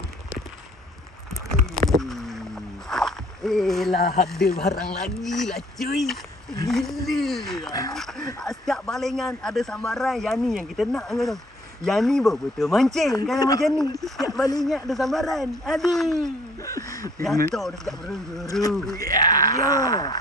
Lah ada barang lagi lah cuy. Gila. Setiap balengan ada sambaran. Yang ni yang kita nak kan tu. Yang ni betul mancing kan macam ni. Setiap balengan ada sambaran. Aduh. Jatuh dah sejak beru-beru. Ya.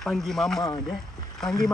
Panggil mama dah. Panggil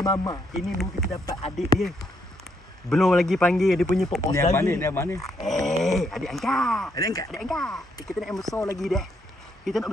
mama. Ini baru kita dapat adik dia. Belum lagi panggil dia punya pokok lagi. Dia mana? Adik angkat. Kita nak yang besar lagi dah. Hilang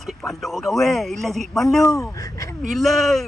sikit kepala kau Hilang sikit kepala. Hilang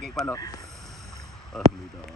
sikit kepala. Alhamdulillah.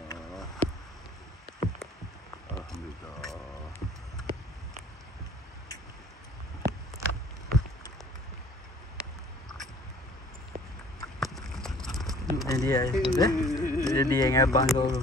Dan dia dengan abang kau tu.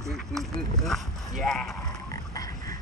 Yeah.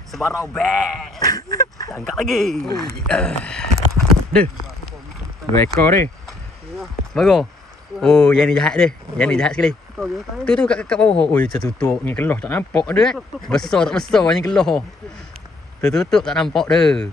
Sebarau best. Angkat lagi. Deh. 2 ekor ni. Bagus. Oh, yang ni jahat dia. Yang ni jahat sekali. Tu kat bawah. Oh, tertutup. Ni keluh tak nampak dia. Besar tak besar ni keluh. Tertutup tak nampak dia.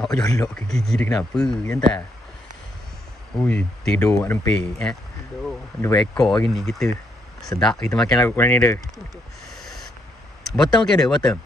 Awak jolok ke gigi dia kenapa? Jantan. Ui, tidur nak dempik Tidur. 2 ekor hari ni kita. Sedap kita makan lauk kurang ni dia. Bottom okey ada? Bottom?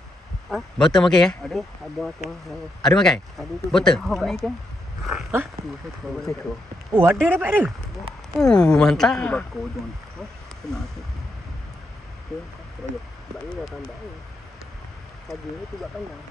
Ha? Bottom okey Ada makan. Ada makan? Bottom? Ha? Oh, ada dapat ada? Mantap. Senang sikit. Okey, sebab ni dah tambah ni. Pagi ni tu buat panjang.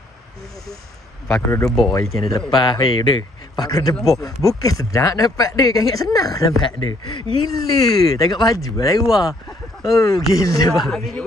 Pakur the boy ikan dia lepas udah. Pakur the boy. Bukan sedap dapat dia, kan ingat senang dapat dia. Gila, tengok baju Daiwa. Oh, gila bang.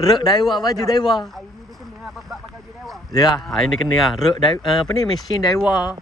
Rok Daiwa baju Daiwa. Hari ni dia kena apa pakai baju Daiwa. Ya, hari ni kena lah. Ruk apa ni, mesin Daiwa.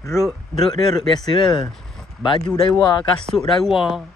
Ruk dia ruk biasa. Baju Daiwa, kasut Daiwa.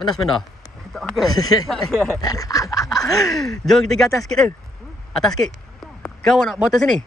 Sependah. Tak okey. Jom kita pergi atas sikit tu. Atas sikit. Kau nak bawa atas sini?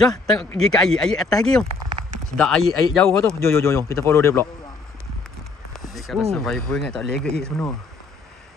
Jom tengok pergi ke air atas lagi jom. Sedap air jauh tu. Jom. Kita follow dia pula. Dia kalau survivor ingat tak boleh agak je sebenar.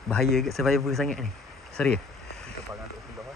Bahaya agak survivor sangat ni. Serius. Kita panggil duk sebelah.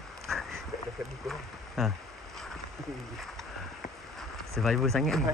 Dah siap buka. Ha. Survivor sangat ni.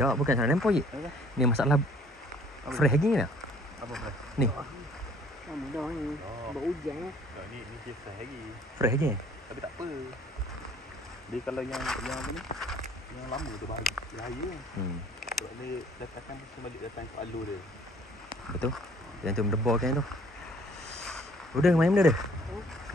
Tak, bukan sana lempar je. Ni masalah fresh lagi ni tak? Apa fresh? Ni. Lama dah ni. Berhujan lah. Ni dia fresh lagi. Fresh lagi. Tapi tak apa. Dia kalau yang apa ni? Yang lama tu bahaya. Sebab dia datangkan kembali datang ke alur dia. Betul. Yang tu mendebarkan tu. Udah main benda dah.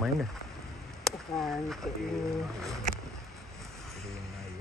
Main dah.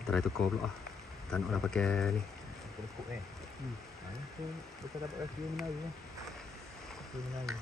Try tukar pula. Tak nak pakai ni. Lekuk ni. Kita dapat rasa menarik kan. Menarik.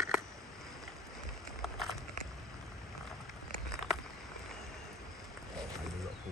Ada aku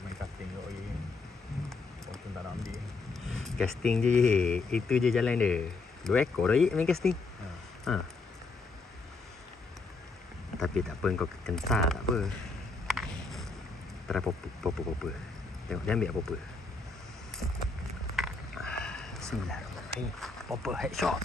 main casting kat lagi. Orang tak nak ambil. Casting je. Itu je jalan dia. 2 ekor dah main casting. Ha. Tapi tak apa, kau kental tak apa. Try popo. Tengok dia ambil apa-apa. Bismillahirrahmanirrahim. Popo headshot.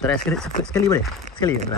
Try sekali boleh? Sekali try.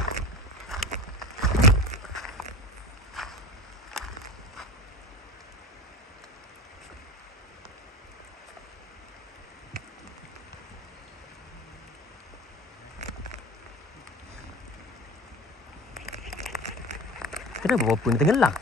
Kenapa popo ni tenggelam?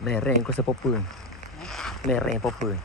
Mereng kau sepopo ni. Mereng popo ni.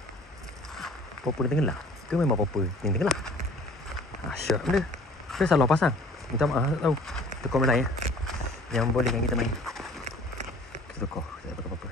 Popo ni tenggelam. Ke memang apa-apa ni tenggelam. Asyik benda. Dia salah pasang. Minta maaf, tak tahu. Tukar benda lain ya. Yang bolehkan kita main. Kita tukar. Tak pakai apa-apa.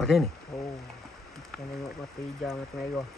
Pakai ni? Oh. Yang tengok mata hijau, mata merah.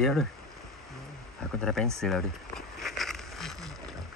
Ya dah. Aku tak ada pensel lah dia.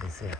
Pensel.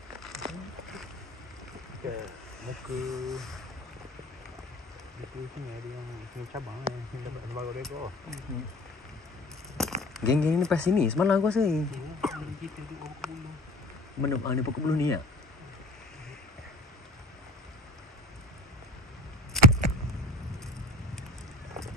Muka sini ada yang cabang yang dapat sebagai rekod. Geng-geng ni pas sini semalam aku rasa ni. Mana ni pokok bulu ni ya?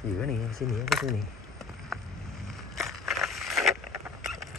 Ya ni sini apa sini?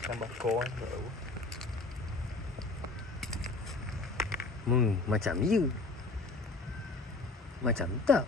Tambah kau tak tahu. Macam ya. Macam tak.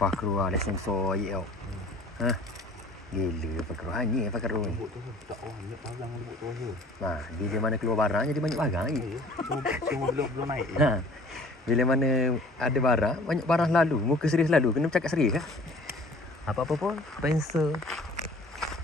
Pak keluar ada sensor air tau. Ha? Gila pak keluar ni pak keluar. Lembut tu tak banyak barang lembut tu tu. Nah, bila mana keluar barang jadi banyak barang ni. Semua belum naik. Ha. Bila mana ada barang, banyak barang selalu, muka serius selalu, kena bercakap serius kan? Apa-apa pun, pensel.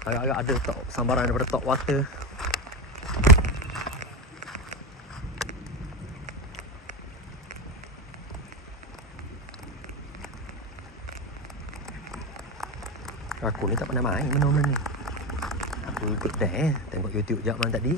Agak-agak ada top sambaran daripada top water. Aku ni tak pernah main mana-mana ni. Aku ikut dah tengok YouTube jap malam tadi.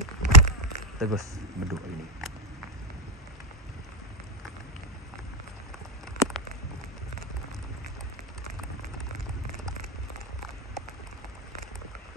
Terus beduk hari ni.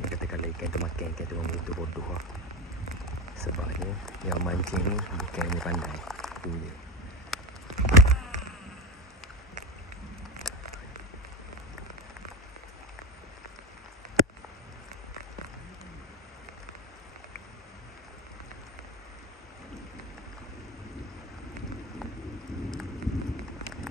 Ini katakan ikan tu makan, ikan tu orang betul bodoh lah. Sebabnya yang mancing ni bukannya pandai. Itu je.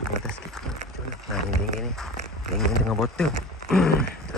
Cuba atas sikit. Nah, ini tengah botol.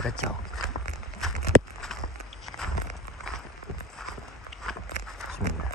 tak kacau. Bismillah.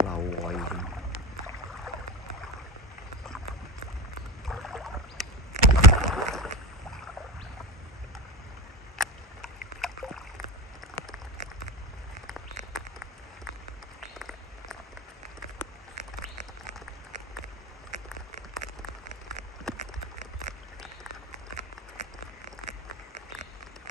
Lawai.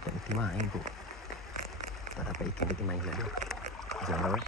Tak mesti main kot. Tak dapat ikan lagi main lagi. Jangan awak.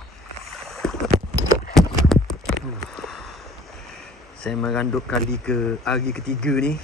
Saya meranduk kali ke hari ketiga ni.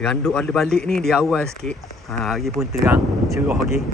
Randuk ada balik ni di awal sikit. Hari pun terang, cerah lagi.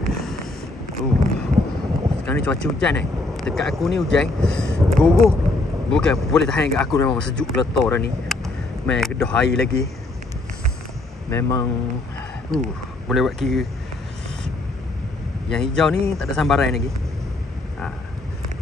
Sekarang ni cuaca hujan Dekat aku ni hujan. Guguh. Bukan boleh tahan kat aku, memang sejuk geletar dah ni. Main gedah air lagi. Memang boleh buat kira. Yang hijau ni tak ada sambaran lagi.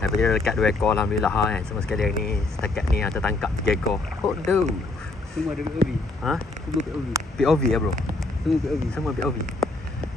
Tapi dia dekat 2 ekor alhamdulillah kan. Semua sekali hari ni setakat ni tertangkap 3 ekor. Hodoh. Semua ada POV. Semua POV. POV ya bro. Semua POV. Semua POV.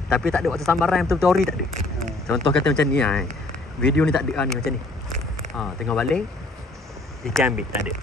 Tapi tak ada waktu sambaran yang betul-betul ori tak ada. Contoh kata macam ni video ni tak ada ni macam ni. Tengah balik ikan ambil tak ada.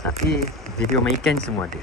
Tapi video main ikan semua ada.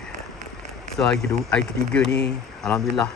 So hari ketiga ni alhamdulillah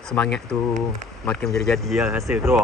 semangat tu makin menjadi-jadi lah rasa tu.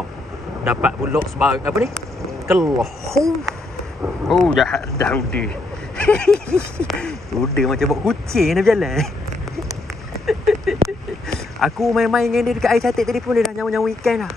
Dapat pulak sebar apa ni? Keloh. Jahat dah udah. Udah macam bawa kucing dah berjalan. Aku main-main dengan dia dekat air cantik tadi pun dia dah nyawa-nyawa ikan dah.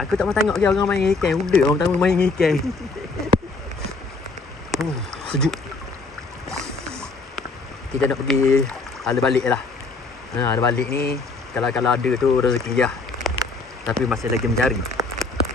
Aku tak pernah tengok dia orang main dengan ikan. Udah orang pertama main dengan ikan. Sejuk. Kita nak pergi hala balik lah. Hala balik ni kalau ada tu rezeki lah. Tapi masih lagi mencari.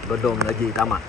Godong lagi tamat.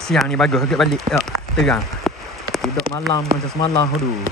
Siang ni bagus agak balik. Terang. Tidur malam macam semalam. Aduh.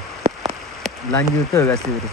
Belanja ke rasa tu.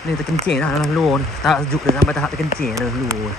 Ni terkencing dah dalam luar ni. Tak sejuk dah sampai tahap terkencing dalam luar.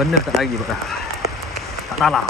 Benar tak lagi bakal. Tak salah.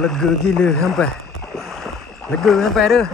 Lega gila sampai. Lega sampai ada.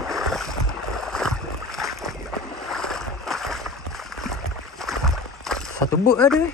Satu bot ada.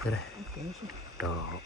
Sudah. Tok.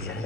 Ya.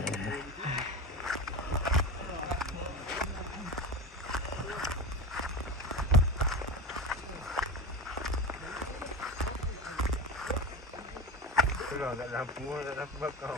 Tak lampu bakar.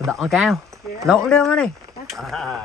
Sedap makan. Lauk dia mana ni?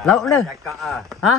Lauk dia. Cakap ah. Ha?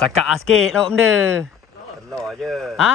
Cakap sikit lauk dia. Telur je. Ha?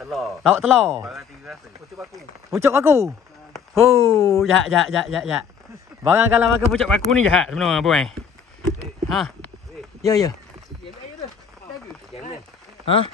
Telur. Lauk telur. Barang 3 rasa. Pucuk baku. Pucuk baku. Jahat. Barang kalau makan pucuk paku ni jahat sebenarnya apa eh? Ha. Ya ya. Ha?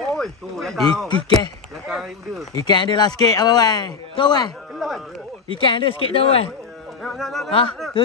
Oi, tu Ikan. belakang dia. Ikan ada lah sikit apa bang? Tu bang. Ikan ada sikit tu bang. Ha? Tu.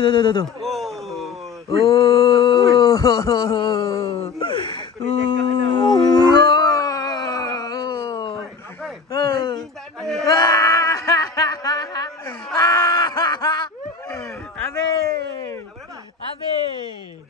Habis.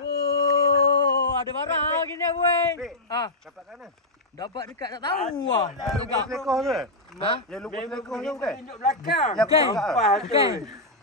Oh, ada barang lagi ni boy. Ha, Dapat kat mana? dapat dekat tak tahu ah. Lupa selekoh ke? Ha? Yang lupa selekoh tu bukan? Tunjuk belakang. Yang Bukan. belakang. Bukan.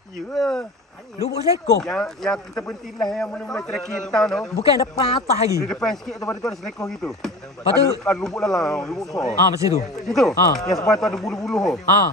Ya. Lubuk selekoh. Yang kita berhenti lah yang mula-mula tracking petang tu. Bukan depan atas lagi. Di depan sikit tu pada tu ada selekoh gitu. Lepas tu Ada lubuk dalam, lubuk besar. ah macam tu. Situ. Ha. Yang sebelah tu ada bulu-bulu tu. Ha.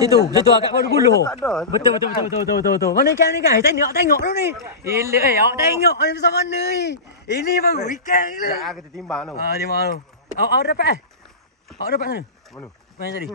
Situ agak baru bulu. Tak ada. Betul. Mana ikan ni kan? Tengok dulu ni. Gila awak tengok ni besar mana ni. Ini baru ikan gila. Ya, kita timbang tu. Ah dia malu. Awak dapat Awak dapat sana? Mana? Mana tadi?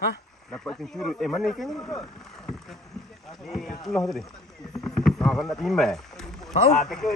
Ha? Dapat curut. Mana ikan ni? Ni keluar tadi. Kau nak timbang? Tahu? Teka.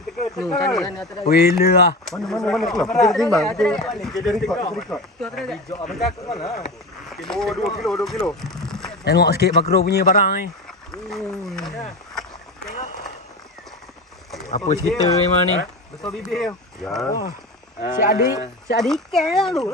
Wila lah. Mana keluar? Kita timbang. Kita record. Oh, 2 kilo. Tengok sikit Bakro punya barang ni. Apa cerita memang ni? Besar bibir. Ya. Si ada ikan lah tu.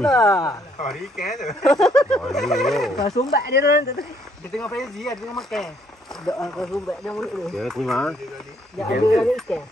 Lah. Hari ikan tu. Kau sumbat dia tu. Dia tengok Faizi dia tengah makan. Kau sumbat dia mulut tu. Ya, terima. Dia ada ikan.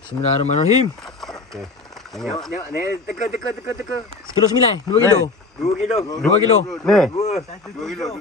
Bismillahirrahmanirrahim. Tengok. Ni teka. Sekilo 9, 2 kilo. 2 kilo. 2 kilo. Ni. 2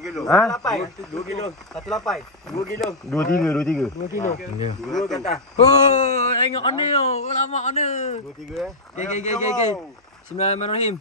kilo. Ha? 2 kilo. 18. 2 kilo. 2 kilo. 2 kata. Oh, tengok ni oh. Lama ni. 2 eh. Okey. Bismillahirrahmanirrahim.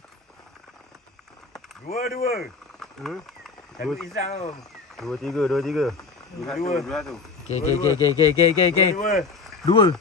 2. Aku isang tu. 2 3. 2. Okey. 2.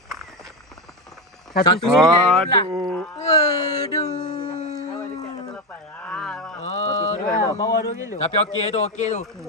Satu Aduh. Waduh. Bawah 2 kilo. Tapi okey tu.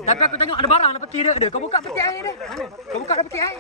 Tapi aku tengok ada barang dalam peti dia. Kau buka peti air dia. Mana? Kau buka dalam peti air.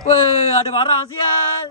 Weh, ada barang sial.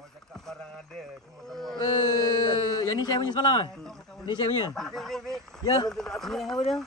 Yang ni saya punya semalam kan? Ni saya punya. Ya. Ni apa dia?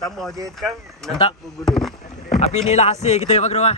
Tambah je kan. Mantap. Tapi inilah hasil kita Pak Guru ah.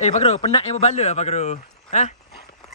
Pak Guru, penat yang berbala Pak Guru.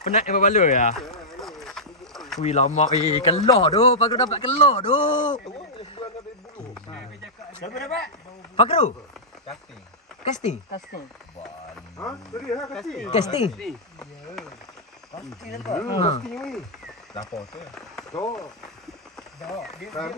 Penat yang berbala ya. Wih lama keluar tu. Pak Guru dapat keluar tu. Siapa dapat? Pak Guru. Casting. Ha? Tadi ha kasih. Casting.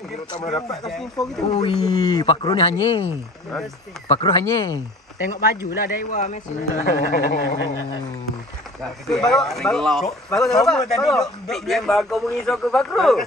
Kalau tak dapat kasih info gitu. Ui, Pak Guru ni hanyir. Pak Guru hanyir. Tengok baju lah Dewa Messi. Baru Tadi duk gambar kau mengisau ke Bakro.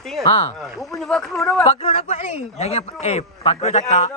Rupanya Bakro dapat. Pak Guru dapat ni. Jangan Pak Guru cakap.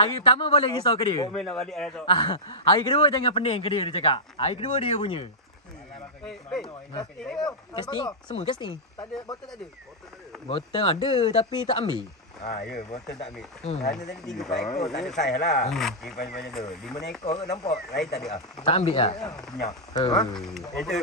Hari pertama boleh risau ke dia. Komen nak balik esok. Hari kedua jangan pening ke dia cakap. Hari kedua dia punya. Casting? Semua casting? Tak ada botol tak ada. Botol ada tapi tak ambil. Ya, botol tak ambil. Kerana tadi 3 ekor tak ada saiz lah. Banyak tu. 5 ekor ke nampak? Lain tak ada. Tak ambil tak? Banyak. Itu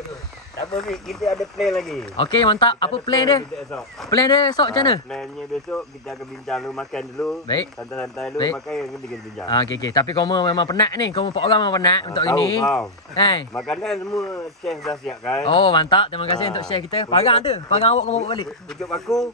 tak apa Fik, kita ada plan lagi. Okey, mantap. Apa plan dia? Plan dia esok macam mana? Plannya besok kita akan bincang dulu, makan dulu. Baik. Santai-santai dulu, Baik. makan yang kita bincang. Okey. Tapi kau memang penat ni. Kau 4 orang memang penat untuk hari ni. Faham. Makanan semua chef dah siapkan. Oh, mantap. Terima kasih untuk share kita. Parang ada. Parang awak kau bawa balik. Pucuk paku.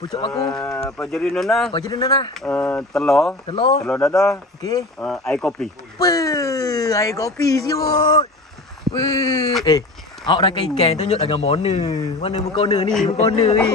Pucuk paku. Pajeri nona. Kau jadi nana. Telur. Telur dadah. Okey. Air kopi. Air kopi siut. Awak dah ikan tunjuk dah gambar mana. Mana muka owner ni? Muka owner ni.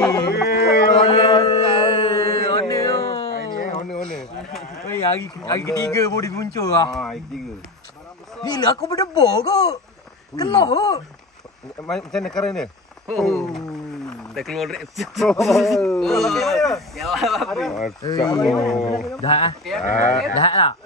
Owner. Hari ketiga baru dia muncul lah. Hari ketiga. Gila aku berdebar kot. Keluar kot. Macam mana karen dia? Dah keluar rek. Jahat ah. Jahat tak?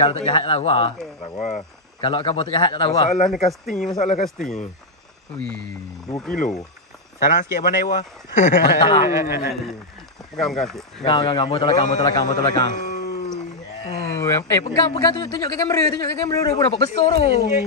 Kalau tak jahat lah wah. Kalau kamu tak jahat tak tahu lah. Masalah ni casting, Wih. 2 kilo. Sarang sikit Abang Dewa. Mantap. Pegang sikit. Pegang, botol belakang. Pegang tunjuk ke kamera tu pun nampak besar tu. Ya.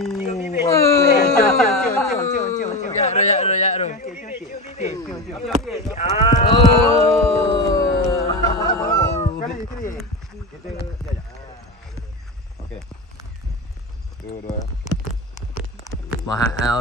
Kali. Kita jajak. Okey. Dua.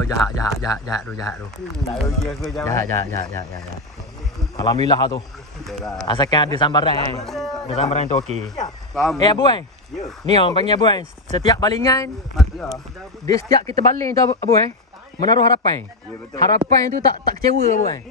Jahat tu. Tak rugi aku jangan. Jahat. Alhamdulillah tu. Asalkan ada sambaran. Ada sambaran tu okey. Abu Wan. Ni orang panggil Abu Wan. Setiap balingan dia setiap kita baling tu Abu Wan menaruh harapan. Harapan tu tak kecewa Abu Wan.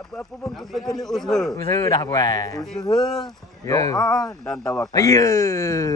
Apa-apa pun kita kena usaha. Usaha dah Abu Wan. Usaha, doa dan tawakal. Ya,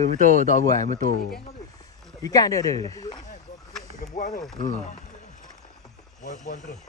betul tu Abu Wan, betul. Ikan ada. Kita buang tu. Buang terus.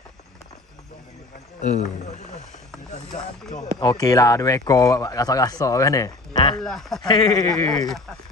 Okey lah, 2 ekor gasak-gasak kan ni. Ha.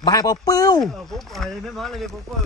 Bahan apa tu? Memang lagi apa-apa.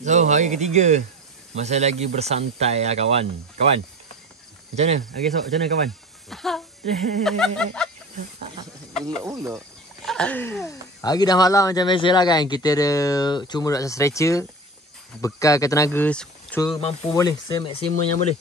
So, hari ketiga. Masih lagi bersantai lah kawan. Kawan. Macam mana? Hari esok macam mana kawan? Ulak-ulak. Hari dah malam macam biasa lah kan. Kita ada cuma duduk atas stretcher. Bekalkan tenaga mampu boleh. Semaksimum yang boleh.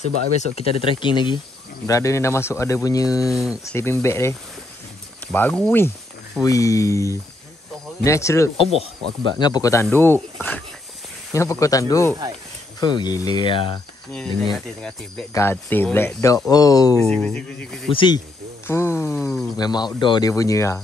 Sebab besok kita ada trekking lagi. Brother ni dah masuk ada punya sleeping bag dia. Baru ni. Wih. Natural. Allah Akbar. Ngapa kau tanduk? Gila lah. Ni katil black dog. Oh. Usi. Memang outdoor dia punya lah.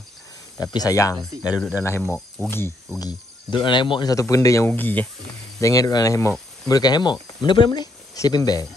Tapi sayang. Dah duduk dalam hammock. Ugi. Duduk dalam hammock ni satu benda yang ugi. Jangan duduk dalam hammock. Bukan hammock. Benda apa nama ni? Sleeping bag.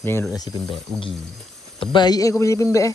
Jangan duduk dalam sleeping bag. Ugi. Terbaik kau punya sleeping bag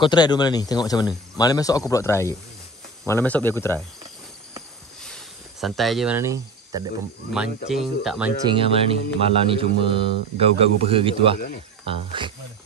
Kau try dulu malam ni. Tengok macam mana. Malam esok aku pula try. Malam esok biar aku try. Santai je malam ni. Tak ada mancing. Tak mancing lah malam ni. Malam ni cuma garu-garu peha gitu lah.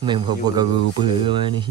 Memang apa garu-garu peha malam ni.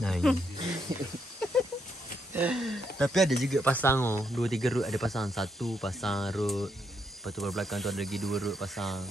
Nice. Tapi ada juga pasang 2-3 root ada pasang. Satu pasang root. Lepas tu belakang tu ada lagi 2 root pasang.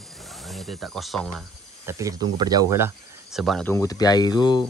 Kita tak kosong lah. Tapi kita tunggu pada jauh lah. Sebab nak tunggu tepi air tu.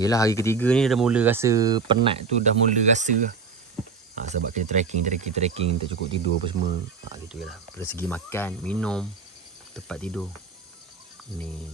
Yelah hari ketiga ni dah mula rasa penat tu. Dah mula rasa lah. Sebab kita trekking. Tak cukup tidur apa semua. Gitu je lah. Dari segi makan, minum, tempat tidur. Ni.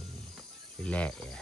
Relax ya.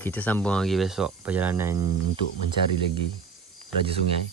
Kita sambung lagi besok perjalanan untuk mencari lagi Raja Sungai.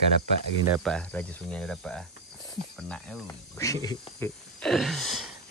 Kan dapat, hari ni dah dapat lah. Raja Sungai dah dapat lah. Penat tu.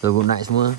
So good night semua.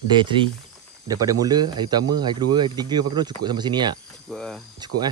Day 3. Daripada mula, hari pertama, hari kedua, hari ketiga, hari kedua cukup sampai sini tak? Cukup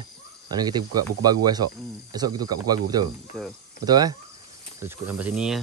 Mana kita buka buku baru esok. Esok kita buka buku baru, betul? Betul So cukup sampai sini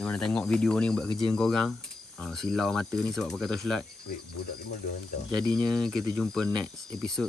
Yang mana tengok video ni buat kerja dengan korang. Silau mata ni sebab pakai torchlight. Budak 5 dah hantar. Jadinya kita jumpa next episode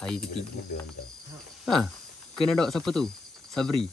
hari ketiga. Dah hantar. Kena dok siapa tu? Sabri.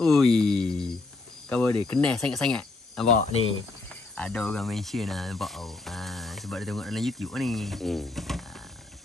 Ui. Kau dia kenal sangat-sangat. Nampak ni. Ada orang mention lah nampak sebab dia tengok dalam YouTube ni.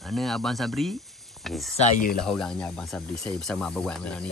Mana Abang Sabri? Saya lah orangnya Abang Sabri. Saya bersama Abang Wan malam ni.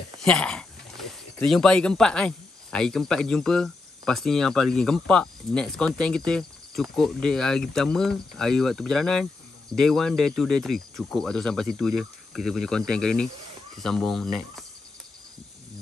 Kita jumpa hari keempat kan. Hari keempat kita jumpa. Pastinya apa lagi keempat. Next content kita cukup day hari pertama, hari waktu perjalanan. Day 1, day 2, day 3. Cukup atau sampai situ je. Kita punya content kali ni. Kita sambung next.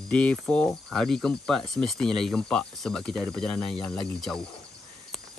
Day 4, hari keempat. Semestinya lagi keempat. Sebab kita ada perjalanan yang lagi jauh.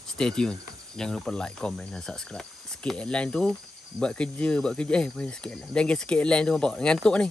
Stay tune. Jangan lupa like, comment dan subscribe. Sikit headline tu. Buat kerja. Sikit headline. Jangan sikit headline tu nampak. Ngantuk ni.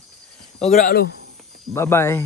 Oh gerak lu. Bye bye.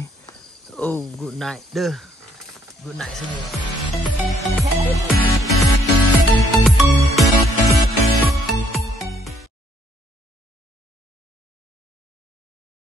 Oh good night. Good night semua.